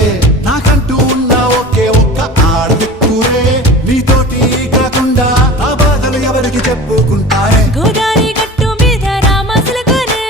నాకంటూ ఉన్న ఒకే ఒక్క ఆడదిక్కురే నీతోటి కాకుండా ఆ బాధలు ఎవరికి చెప్పుకుంటారే గోదారి గట్టు మీద రామసలకనే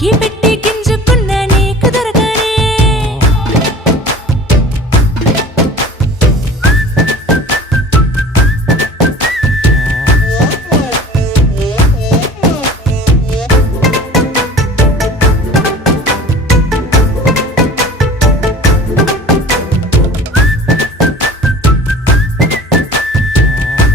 కీ పెట్టి గింజుకున్న నీకు దొరకనే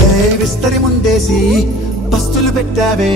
హే విస్తరి ముందేసి పస్తులు పెట్టావే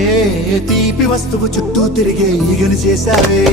తీపి వస్తువు చుట్టూ తిరిగే ఈగను చేశావే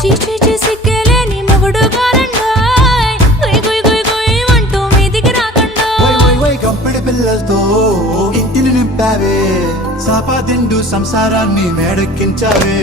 చీచీ చేసి కేలేని మొగుడు గారండాయ్ గుయ్ గుయ్ గుయ్ గుయ్ అంటూ మీదికి రాకుండా వై వై వై గంపెడి పిల్లలతో ఇంటిని నింపావే సాపాదిండు సంసారాన్ని మేడెక్కించావే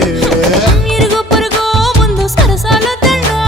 ఇరుగు పొరుగు ముందు సరసాలు తిన్నా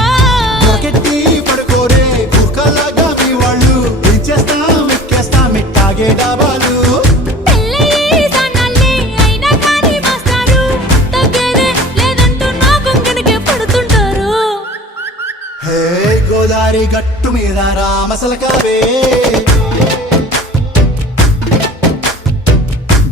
రాకెట్టి పడుకోరే కుక్కలాగా మీ వాళ్ళు ఏం చేస్తాం ఎక్కేస్తాం ఇట్టాగే డాబాలు పెళ్ళయి సన్నాళ్ళే అయినా కానీ మాస్తారు తగ్గేదే లేదంటూ నా కొంగడికే పడుతుంటారు హే గోదారి గట్టు మీద రామసలకావే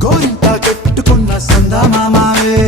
గోరింట కెట్టుకున్న సందా మామావే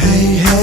హే హే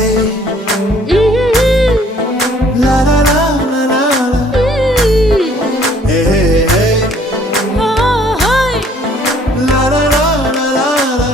లా లా లా లా లా లా. హే హే హే లా లా లా లా లా లా.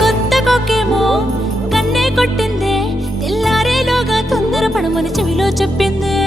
కొత్త కొక్కేమో కన్నే కొట్టిందే తెల్లారేలోగా తొందర పడమని చెవిలో చెప్పిందే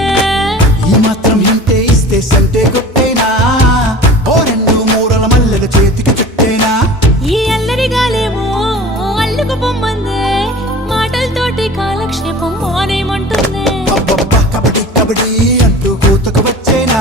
ఈ మాత్రం ఇంటే ఇస్తే సంటే కొట్టేనా ఓ రెండు మూరల మల్లెల చేతికి చుట్టేనా ఈ అల్లరి గాలేమో అల్లుకు పొమ్మందే మాటలతోటి కాలక్షేపం మానేమంటుందే అబ్బబ్బా కబడ్డీ కబడ్డీ అంటూ కూతకు వచ్చేనా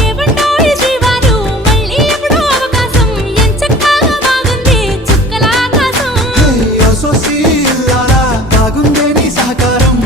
ఏమంటాయి జీవాలు మళ్ళీ ఎప్పుడో అవకాశం ఎంచక్కా బాగుంది చుక్కల ఆకాశం హే అసోసి ఇల్లారా బాగుందే నీ సహకారం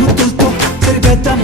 ముద్దులతో సరిపెద్దాం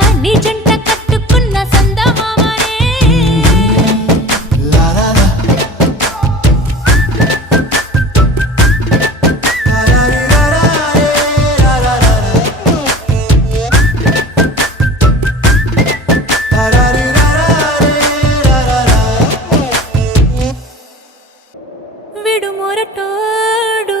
ఎర్రబట్టోడు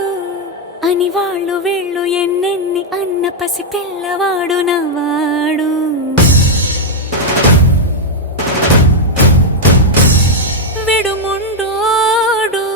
అని వాళ్ళు వీళ్ళు ఎన్నెన్ని అన్న పసి పిల్లవాడు నవ్వాడు. విడుముండోడు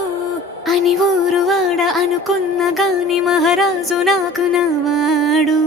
అని ఊరు వాడ అనుకున్న గాని మహారాజు నాకు నవ్వాడు.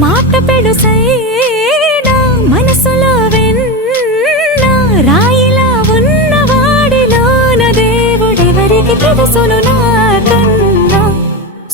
మాట పెడుసైనా మనసులో వెన్న రాయిలా ఉన్నవాడిలోన దేవుడెవరికి తెలుసును నాకన్నా.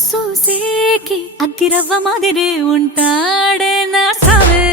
సూసేకి అగ్గిరవ్వ మాదిరి ఉంటాడే నా సవే.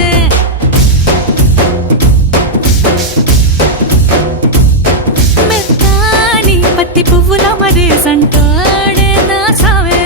మెత్తాని పత్తి పువ్వుల మరి సంటాడే నా సవే.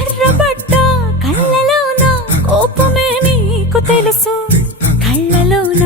ఎర్రబట్ట కళ్ళలోన కోపమే నీకు తెలుసు, కళ్ళలోన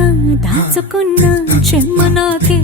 దాచుకున్న చెమ్మ నాకే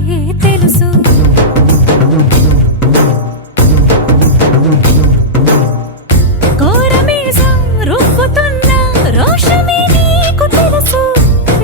తెలుసు. కోరమీసం రుబ్బుతున్న రోషమే నీకు తెలుసు,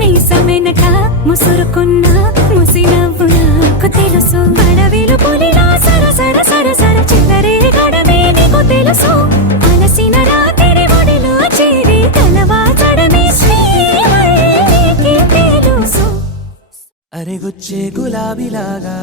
మీసమెనక ముసురుకున్న ముసినవ్వు నాకు తెలుసు. అడవిలు పులిలా సరసర సరసర చిల్లరే గడమే నీకు తెలుసు. అలసిన రాత్రి ఒడిలో చేరి తలవాచడమే శ్రీవల్లికి తెలుసు. అరెగొచ్చే గులాబీలాగా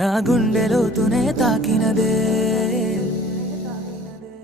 నా గుండెలోతునే తాకినదే,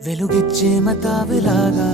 వెలుగిచ్చే మతాబులాగా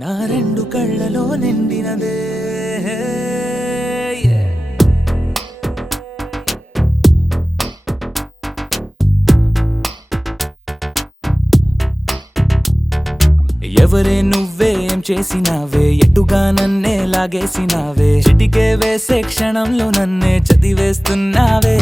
నా రెండు కళ్ళలో నిండినదే. ఎవరే నువ్వేం చేసినావే, ఎటుగా నన్నే లాగేసినావే, చిటికే వేసే క్షణంలో నన్నే చదివేస్తున్నావే.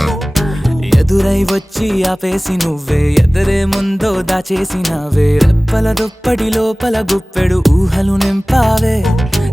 ఎదురై వచ్చి ఆపేసి నువ్వే ఎదరే ముందో దాచేసినావే, రెప్పల దుప్పటి లోపల గుప్పెడు ఊహలు నింపావే.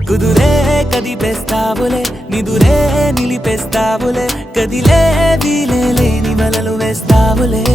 కుదురే కదిపేస్తావులే, నిదురే నిలిపేస్తావులే, కదిలే వీలే లేని వలలు వేస్తావులే.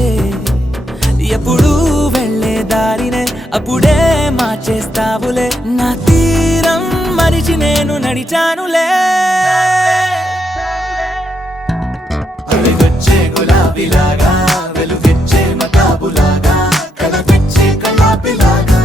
ఎప్పుడు వెళ్ళే దారినే అప్పుడే మార్చేస్తావులే, నా తీరం మరిచి నేను నడిచానులే. అవిగొచ్చే గులాబీలాగా వెలుగిచ్చే మతాబులాగా కలగొచ్చే కలాపిలాగా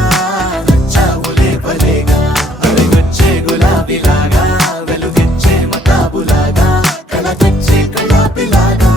నచ్చావులే భలేగా. అవిగొచ్చే గులాబీలాగా వెలుగిచ్చే మతాబులాగా కలగొచ్చే కలాపిలాగా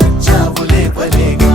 నచ్చావులే భలేగా.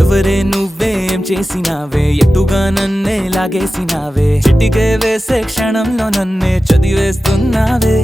ఎవరే నువ్వేం చేసినావే, ఎటుగా నన్నే లాగేసినావే, చిటికే వేసే క్షణంలో నన్నే చదివేస్తున్నావే.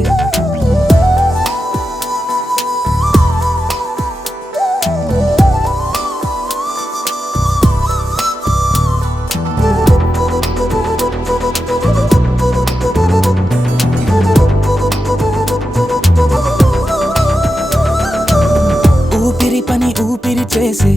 ఊపిరి పని ఊపిరి చేసే,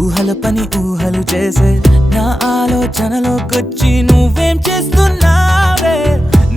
ఊహల పని ఊహలు చేసే, నా ఆలోచనలోకొచ్చి నువ్వేం చేస్తున్నావే.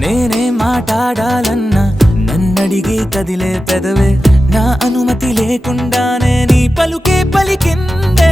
నేనే మాట్లాడాలన్నా నన్నడిగి కదిలే పెదవే, నా అనుమతి లేకుండానే నీ పలుకే పలికిందే.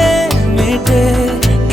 ఏమిటే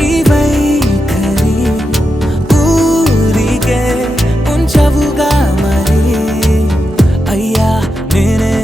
ఈ వైఖరి, ఊరికే ఉంచవుగా మరి, అయ్యా నేనే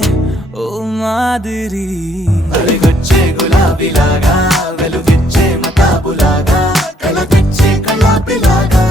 ఓ మాదిరి. అవిగొచ్చే గులాబీలాగా వెలుగిచ్చే మతాబులాగా కలగొచ్చే కలాపిలాగా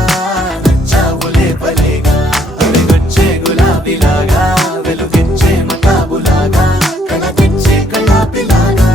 నచ్చావులే భలేగా. అవిగొచ్చే గులాబీలాగా వెలుగిచ్చే మతాబులాగా కలగొచ్చే కలాపిలాగా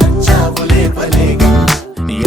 నచ్చావులే భలేగా.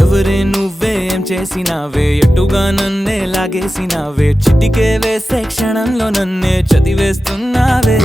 ఎవరే నువ్వేం చేసినావే, ఎటుగా నన్నే లాగేసినావే, చిటికే వేసే క్షణంలో నన్నే చదివేస్తున్నావే.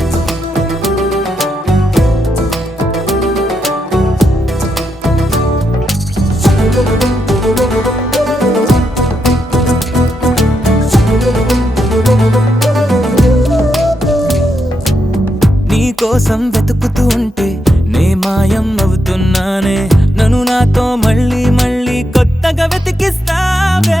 వెతుకుతూ ఉంటే నే మాయం అవుతున్నానే నన్ను నాతో మళ్ళీ మళ్ళీ కొత్తగా వెతికిస్తావే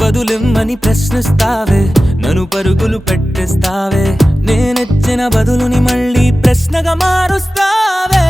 బదులిమ్మని ప్రశ్నిస్తావే నన్ను పరుగులు పెట్టిస్తావే నేనెచ్చిన బదులుని మళ్ళీ ప్రశ్నగా మారుస్తావే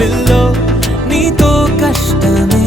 పిల్లో నీతో కష్టమే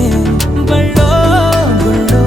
బళ్ళో గుళ్ళో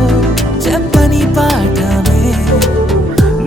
చెప్పని పాఠమే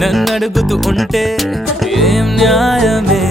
నన్ను అడుగుతూ ఉంటే ఏం న్యాయమే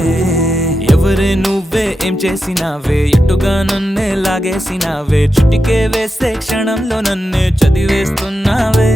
ఎవరే నువ్వే ఏం చేసినావే ఎటుగా నన్నే లాగేసినావే చుట్టికే వేసే క్షణంలో నన్నే చదివేస్తున్నావే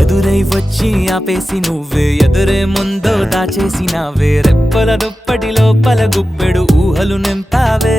ఎదురై వచ్చి ఆపేసి నువ్వే ఎదురే ముందో దాచేసినావే రెప్పల దుప్పటి లోపల గుప్పెడు ఊహలు నింపావే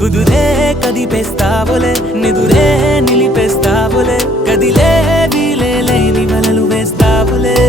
కుదురే కదిపేస్తావులే నిదురే నిలిపేస్తావులే కదిలే వీలే లేని వలలు వేస్తావులే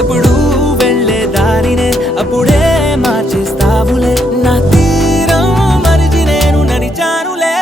ఎప్పుడు వెళ్ళే దారినే అప్పుడే మార్చేస్తావులే నా తీరం మరిచి నేను నడిచానులే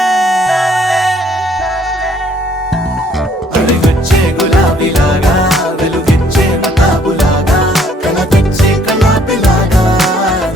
అలిగొచ్చే గులాబీలాగా వెలుగిచ్చే మతాబులాగా కలపెచ్చే కలాపిలాగా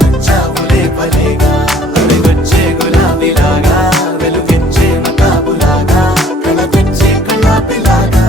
నచ్చావులే పలేగా అలిగొచ్చే గులాబీలాగా వెలుగిచ్చే మతాబులాగా కలపెచ్చే కలాపిలాగా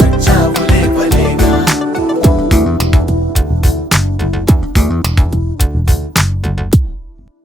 నచ్చావులే పలేగా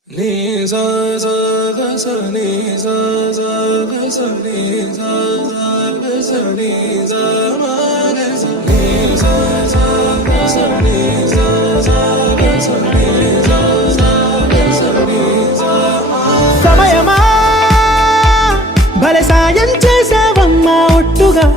నీ సా సా గ స నీ సా సా గ స నీ సా సా గ స నీ సా మా గ స నీ సా సా గ స నీ సా సా గ స నీ సా సా గ స నీ సా మా సమయమా భలే సాయం చేసావమ్మా ఒట్టుగా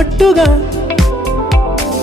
ఒట్టుగా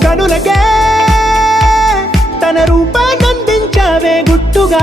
కనులకే తన రూపాన్నందించావే గుట్టుగా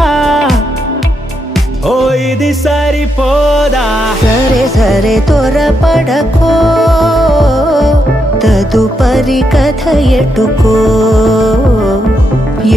ఓ ఇది సరిపోదా సరే సరే త్వరపడకో తదుపరి కథ ఎటుకో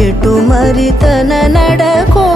ఎటు మరి తన నడకో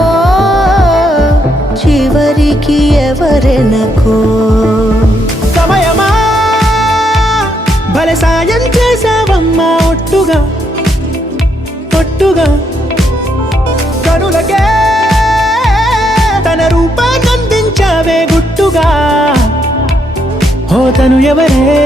చివరికి ఎవరెనకో సమయమా భలే సాయం చేసావమ్మా ఒట్టుగా ఒట్టుగా కనులకే తన రూపాన్నందించావే గుట్టుగా ఓ తను ఎవరే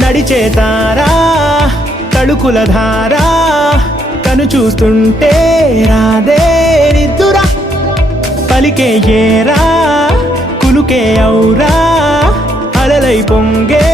నడిచే తారా తళుకుల ధారా తను చూస్తుంటే రాదే నిద్దురా పలికే ఏరా కులుకే ఔరా అలలై పొంగే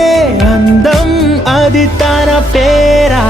అందం అది తన పేరా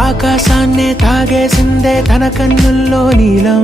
ఆకాశాన్నే తాగేసిందే తన కన్నుల్లో నీలం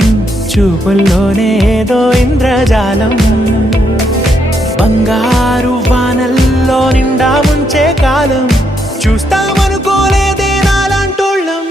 చూపుల్లోనే ఏదో ఇంద్రజాలం బంగారు వానల్లో నిండా ముంచే కాలం చూస్తామనుకోలేదే నాలాంటోళ్ళం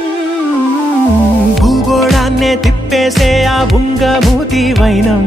భూగోళాన్నే తిప్పేసే ఆ బుంగమూతి వైనం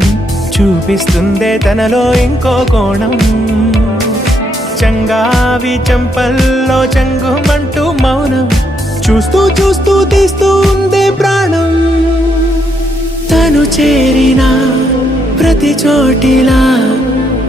చూపిస్తుందే తనలో ఇంకో కోణం చంగావి చంపల్లో చంగుమంటూ మౌనం చూస్తూ చూస్తూ తీస్తూ ఉందే ప్రాణం తను చేరిన ప్రతి చోటిలా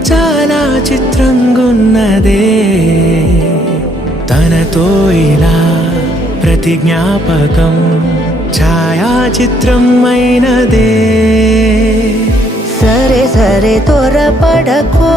చాలా చిత్రంగున్నదే తనతో ఇలా ప్రతి జ్ఞాపకం ఛాయాచిత్రం అయినదే సరే సరే త్వరపడకో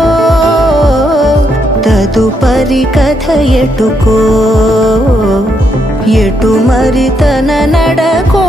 తదుపరి కథ ఎటుకో ఎటు మరి తన నడకో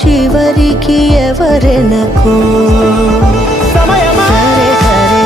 చివరికి ఎవరెనకో సమయమా సరే సరే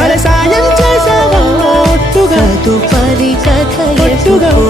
భలే సాయం చేసావమ్మా ఒట్టుగా తదుపరి కథ ఒట్టుగా ఎటుకో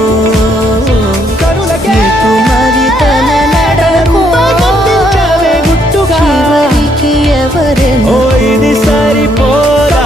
కనులకే ఎటు మరి తన నడకో రూపాన్నందించావే గుట్టుగా చివరికి ఓ ఎవరెనకో ఇది సరిపోదా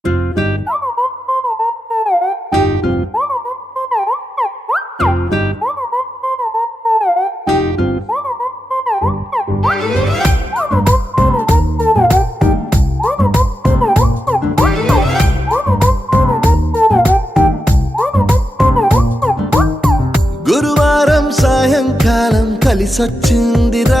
కలిసొచ్చిందిరా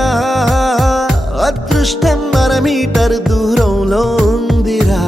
అదృష్టం మన మీటర్ దూరంలో ఉందిరా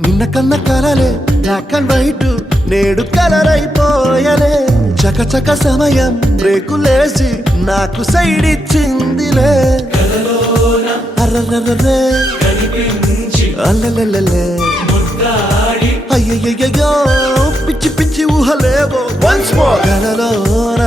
నిన్న కన్న కలలే బ్లాక్ అండ్ వైట్ నేడు కలర్ అయిపోయలే చకచక సమయం బ్రేకులేసి నాకు సైడ్ ఇచ్చిందిలే అర్రర్రర్రే అల్లలల్లలే అయ్యయ్యో పిచ్చి పిచ్చి ఊహలేవో వన్స్ మోర్ కలలోన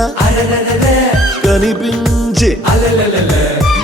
కనిపించి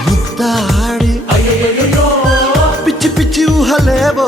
ముద్దాడి పిచ్చి పిచ్చి ఊహలేవో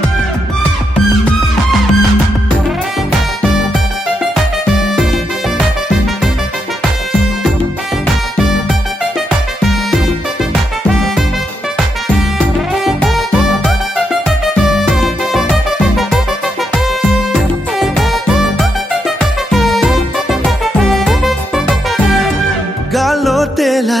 గాల్లో తేలా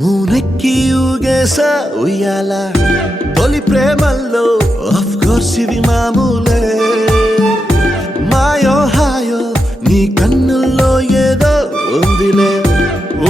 మూనెక్కి ఊగేసా ఉయ్యాల తొలి ప్రేమల్లో ఆఫ్ కోర్స్ ఇవి మామూలే మాయో హాయో నీ కన్నుల్లో ఏదో ఉందిలే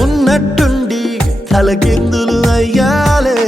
ఉన్నట్టుండి తలకిందులు అయ్యాలే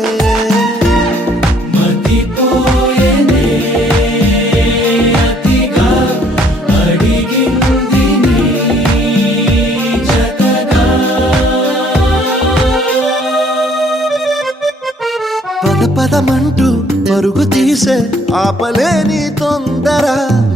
పదమంటూ పరుగు తీసే ఆపలేని తొందర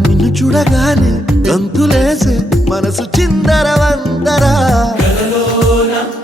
నిన్ను చూడగానే గంతులేసే మనసు చిందర వందర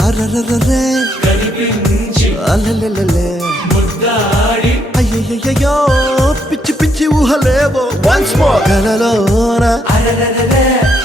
అర్రర్రర్రే అల్లలల్లలే అయ్యయ్యో పిచ్చి పిచ్చి ఊహలేవో వన్స్ మోర్ కలలోన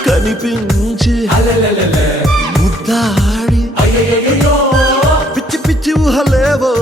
కనిపించి ముద్దాడి పిచ్చి పిచ్చి ఊహలేవో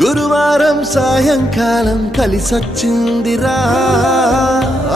గురువారం సాయంకాలం కలిసొచ్చిందిరా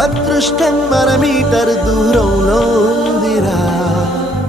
అదృష్టం మన మీటర్ దూరంలో ఉందిరా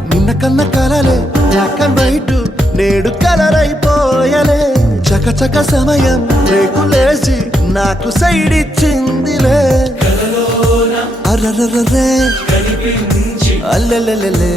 నిన్న కన్న కలలే బ్లాక్ అండ్ వైట్ నేడు కలర్ అయిపోయలే చకచక సమయం బ్రేకులేసి నాకు సైడ్ ఇచ్చిందిలే అర్రర్రర్రే అల్లలల్లలే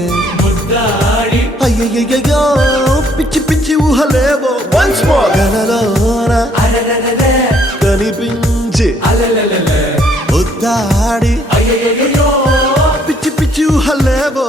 అయ్యయ్యో పిచ్చి పిచ్చి ఊహలేవో వన్స్ మోర్ కలలోన కనిపించి ముద్దాడి పిచ్చి పిచ్చి ఊహలేవో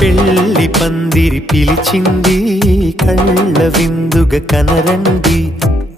పెళ్లి పందిరి పిలిచింది కళ్ళ విందుగ కనరండి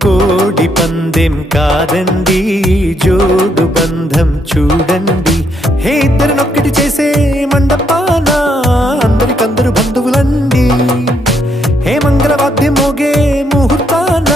కోడి పందెం కాదండి జోడు బంధం చూడండి హే ఇద్దరినొక్కటి చేసే మండపాన అందరికందరు బంధువులండి హే మంగళవాద్యం మోగే ముహూర్తాన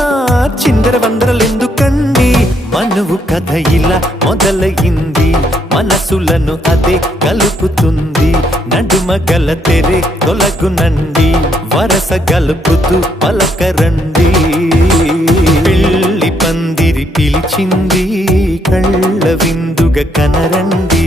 చిందర వందరలెందుకండి మనువు కథ ఇలా మొదలయింది మనసులను అదే కలుపుతుంది నడుమ గల తెరే తొలగునండి వరస గలుపుతూ పలకరండి పెళ్లి పందిరి పిలిచింది కళ్ళ విందుగ కనరండి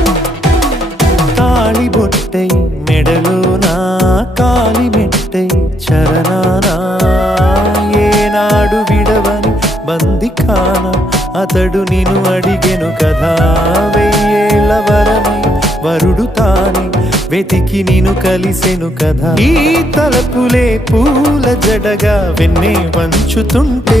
వెతికి నేను కలిసెను కదా ఈ తలపులే పూల జడగా వెన్నే వంచుతుంటే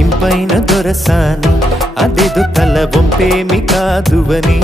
ఇంపైన దొరసాని అదేదో తల వంపేమి కాదువని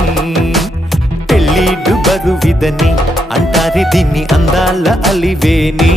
పెళ్ళిడు బరువిదని అంటారే దీన్ని అందాల అలివేని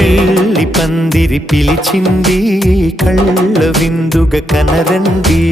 పెళ్లి పందిరి పిలిచింది కళ్ళ విందుగా కనరండి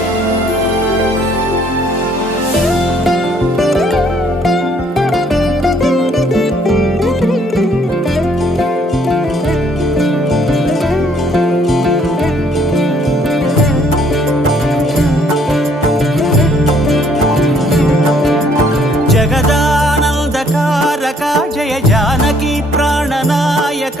జయ జానకి ప్రాణనాయక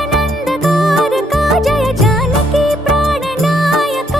జగదానందకారక జయ జానకి ప్రాణనాయక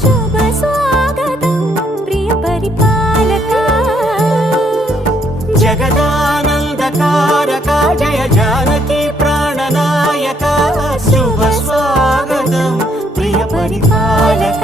శుభ స్వాగతం ప్రియ పరిపాలక జగదానందకారక జయ జానకి ప్రాణనాయక శుభ స్వాగతం ప్రియ పరిపాలక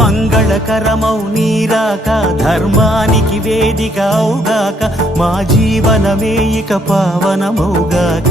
మంగళకరమౌ నీరాక ధర్మానికి వేదికవుగాక మా జీవనమే ఇక పావనమౌగాక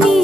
నీ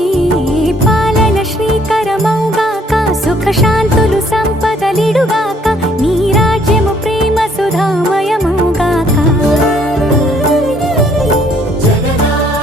పాలన శ్రీకరమౌగాక సుఖ శాంతులు సంపదలిడుగాక నీ రాజ్యము ప్రేమ సుధామయమౌగాక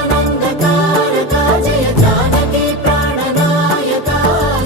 జగదానందకారక జయ జానకి ప్రాణనాయక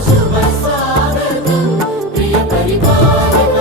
శుభ స్వాగతం ప్రియ పరిపాలక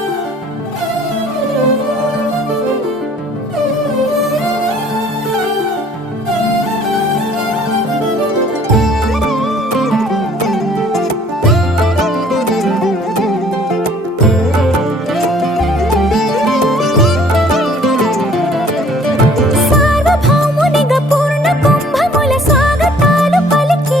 సార్వభౌమునిగా పూర్ణ కుంభముల స్వాగతాలు పలికి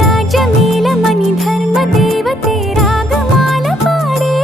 రాజమేళమణి ధర్మ దేవతే రాగమాల పాడే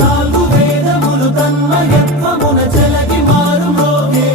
నాలుగు వేదములు తన్మయత్వమున జలగి మారు మ్రోగే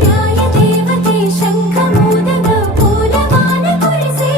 న్యాయ దేవతే శంఖమూదగా పూలవాన కురిసే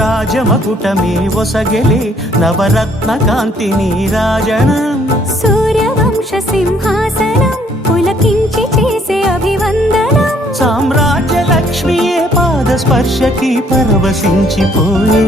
రాజమకుటమే ఒసగెలే నవరత్న కాంతి నీరాజనం సూర్యవంశ సింహాసనం పులకించి చేసే అభివందనం సామ్రాజ్య లక్ష్మియే పాద స్పర్శకి పరవశించిపోయే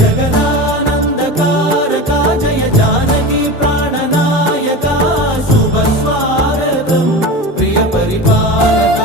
జగదానందకారక జయ జానకి ప్రాణనాయక శుభ స్వాగతం ప్రియ పరిపాలక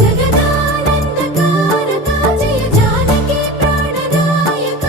జగదానందకారక జయ జానకి ప్రాణనాయక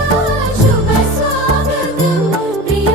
శుభ స్వాగతం ప్రియ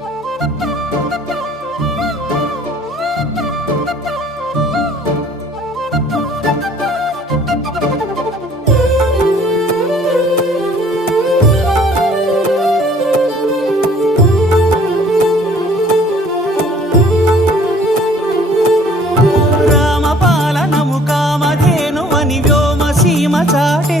రామపాలనము కామధేను అని వ్యోమసీమ చాటే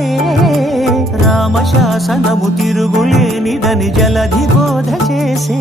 రామశాసనము తిరుగులేనిదని జలధి బోధ చేసే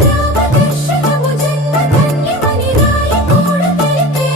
రామదర్శనము జన్మధన్యమని రాయకూడు తెలిపే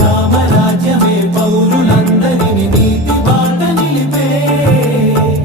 రామరాజ్యమే పౌరులందరిని నీతి బాట నిలిపే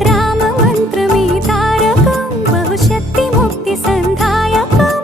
రామ మంత్రమే తారకం బహుశక్తి ముక్తి సంధాయకం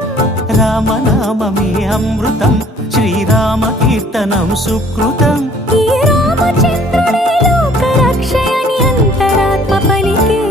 రామనామమే అమృతం శ్రీరామ కీర్తనం సుకృతం ఈ రామచంద్రుడే లోక రక్షయని అంతరాత్మ పలికే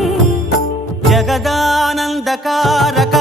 జగదానందకారక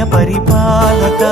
ప్రియ పరిపాలక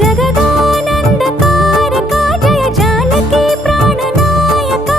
జగదానందకారక జయ జానకి ప్రాణనాయక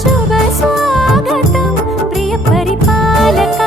శుభ స్వాగతం ప్రియ పరిపాలక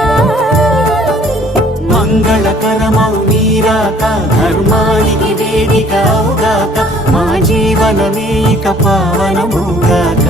మంగళకరమౌ నీరాక ధర్మానికి వేదిక అవుగాక మా జీవనమే ఇక పావనముగాక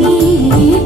నీ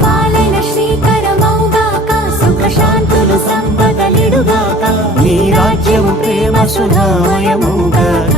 పాలన శ్రీకరమౌగాక సుఖ శాంతులు సంపదలిడుగాక నీ రాజ్యము ప్రేమ సుధామయముగాక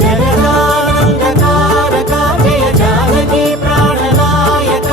జగదానందకారక జయ జానకి ప్రాణనాయక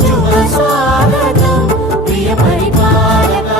శుభ స్వాగతం ప్రియ పరిపాలక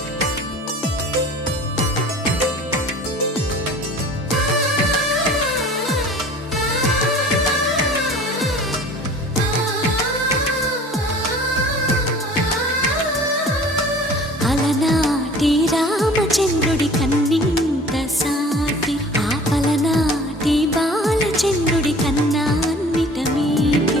అలనాటి రామచంద్రుడి కన్నింత సాటి ఆపలనాటి బాలచంద్రుడి కన్నా అన్నిట మీటి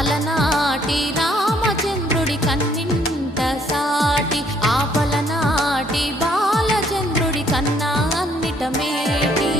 అలనాటి రామచంద్రుడి కన్నింత సాటి ఆపలనాటి బాలచంద్రుడి కన్నా అన్నిట మేటి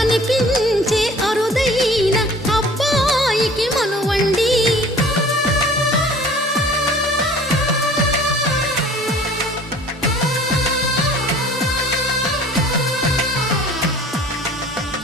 అనిపించే అరుదైన అబ్బాయికి మనువండి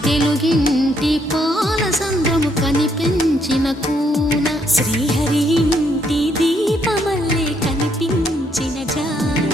తెలుగింటి పాల సంద్రము కనిపించిన కూన శ్రీహరి ఇంటి దీపమల్లే కనిపించిన జాన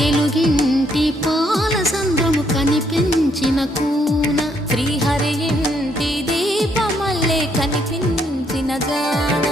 తెలుగింటి పాల సంద్రము కనిపించిన కూన శ్రీహరి ఇంటి దీపమల్లే కనిపించిన జాన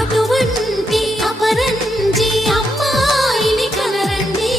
అటువంటి అపరంజి అమ్మాయిని కనరండి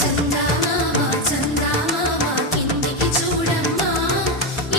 చందమామ చందమామ కిందికి చూడమ్మా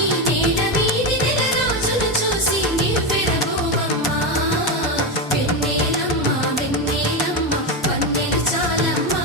ఈ నేల వీధి నెల రోజులు చూసి నివ్వెరబోవమ్మా వెన్నెలమ్మ వెన్నెలమ్మ వన్నెలు చాలమ్మా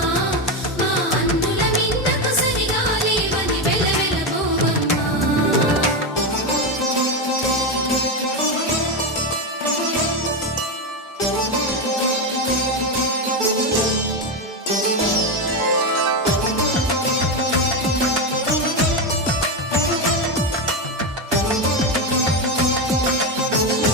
మా అన్నుల మిన్నకు సరిగా లేవని వెలవెలబోవమ్మా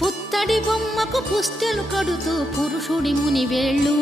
పుత్తడి బొమ్మకు పుస్తెలు కడుతూ పురుషుడి ముని వేళ్ళు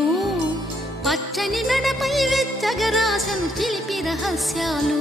పచ్చని మెడపై వెచ్చగరాసను చిలిపి రహస్యాలు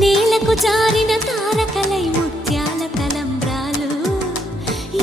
నేలకు జారిన తారకలై ముత్యాల తలంబ్రాలు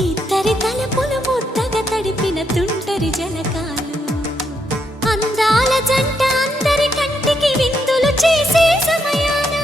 ఇద్దరి తలపులు ముద్దగా తడిపిన తుంటరి జలకాలు అందాల జంట అందరి కంటికి విందులు చేసే సమయాన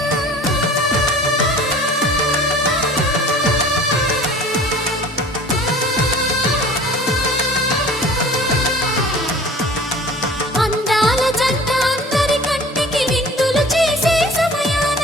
అందాల జంట అందరి కంటికి విందులు చేసే సమయాన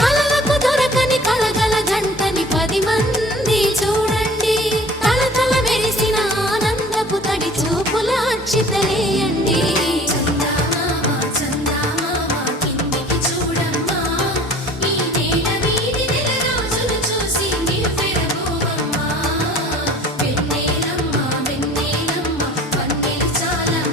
కలలకు దొరకని కలగల జంటని 10 మంది చూడండి తలతల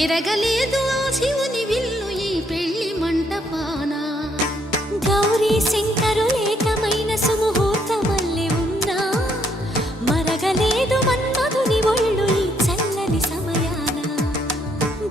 విరగలేదు ఆ శివుని విల్లు ఈ పెళ్లి మంటపాన గౌరీ శంకరు ఏకమైన సుముహూర్తమల్లె ఉన్నా మరగలేదు మన్మధుని ఒళ్ళు ఈ చల్లని సమయాన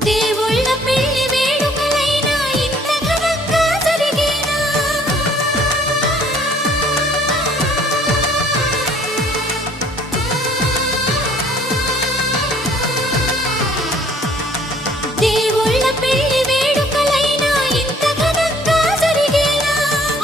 దేవుళ్ళ పెళ్లి వేడుకలైనా ఇంత ఘనంగా జరిగేనా దేవుళ్ళ పెళ్లి వేడుకలైనా ఇంత ఘనంగా జరిగేనా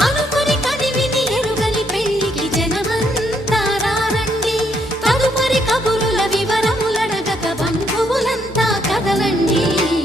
అనుకుని కదివిని ఎరుగని పెళ్లికి జనమంతా రారండి తదుపరి కబురుల వివరములడగక బంధువులంతా కదలండి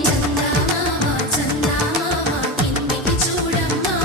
చందమామ కిందికి చూడమ్మా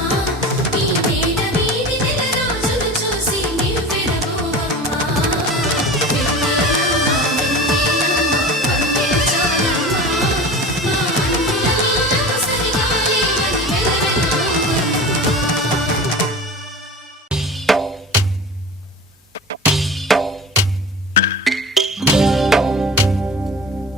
ఈ వేళ వీధి నెల రోజులు చూసి నివ్వెరపోవమ్మా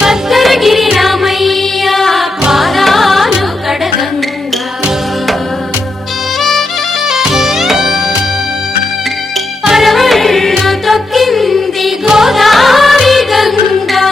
భద్రగిరి రామయ్య పాదాలు కడగంగా పరవళ్ళు తొక్కింది గోదావరి గంగా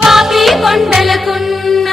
పాపి కొండలకున్న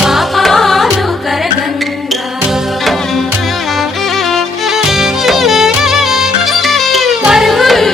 పాపాలు కరగంగా పరుగులు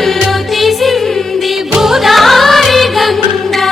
తీసింది గోదావరి గంగా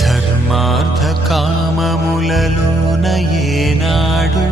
ధర్మార్థ కామములలోన ఏనాడు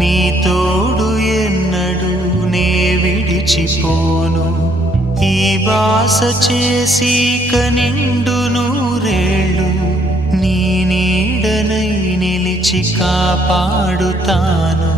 నీ తోడు ఎన్నడు నే విడిచిపోను ఈ బాస చేసి కనిండు నూరేళ్ళు నీ నీడనై నిలిచి కాపాడుతాను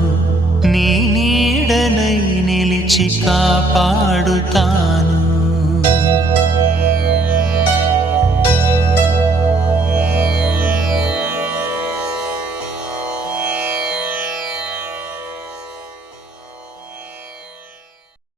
నీ నీడనై నిలిచి కాపాడుతాను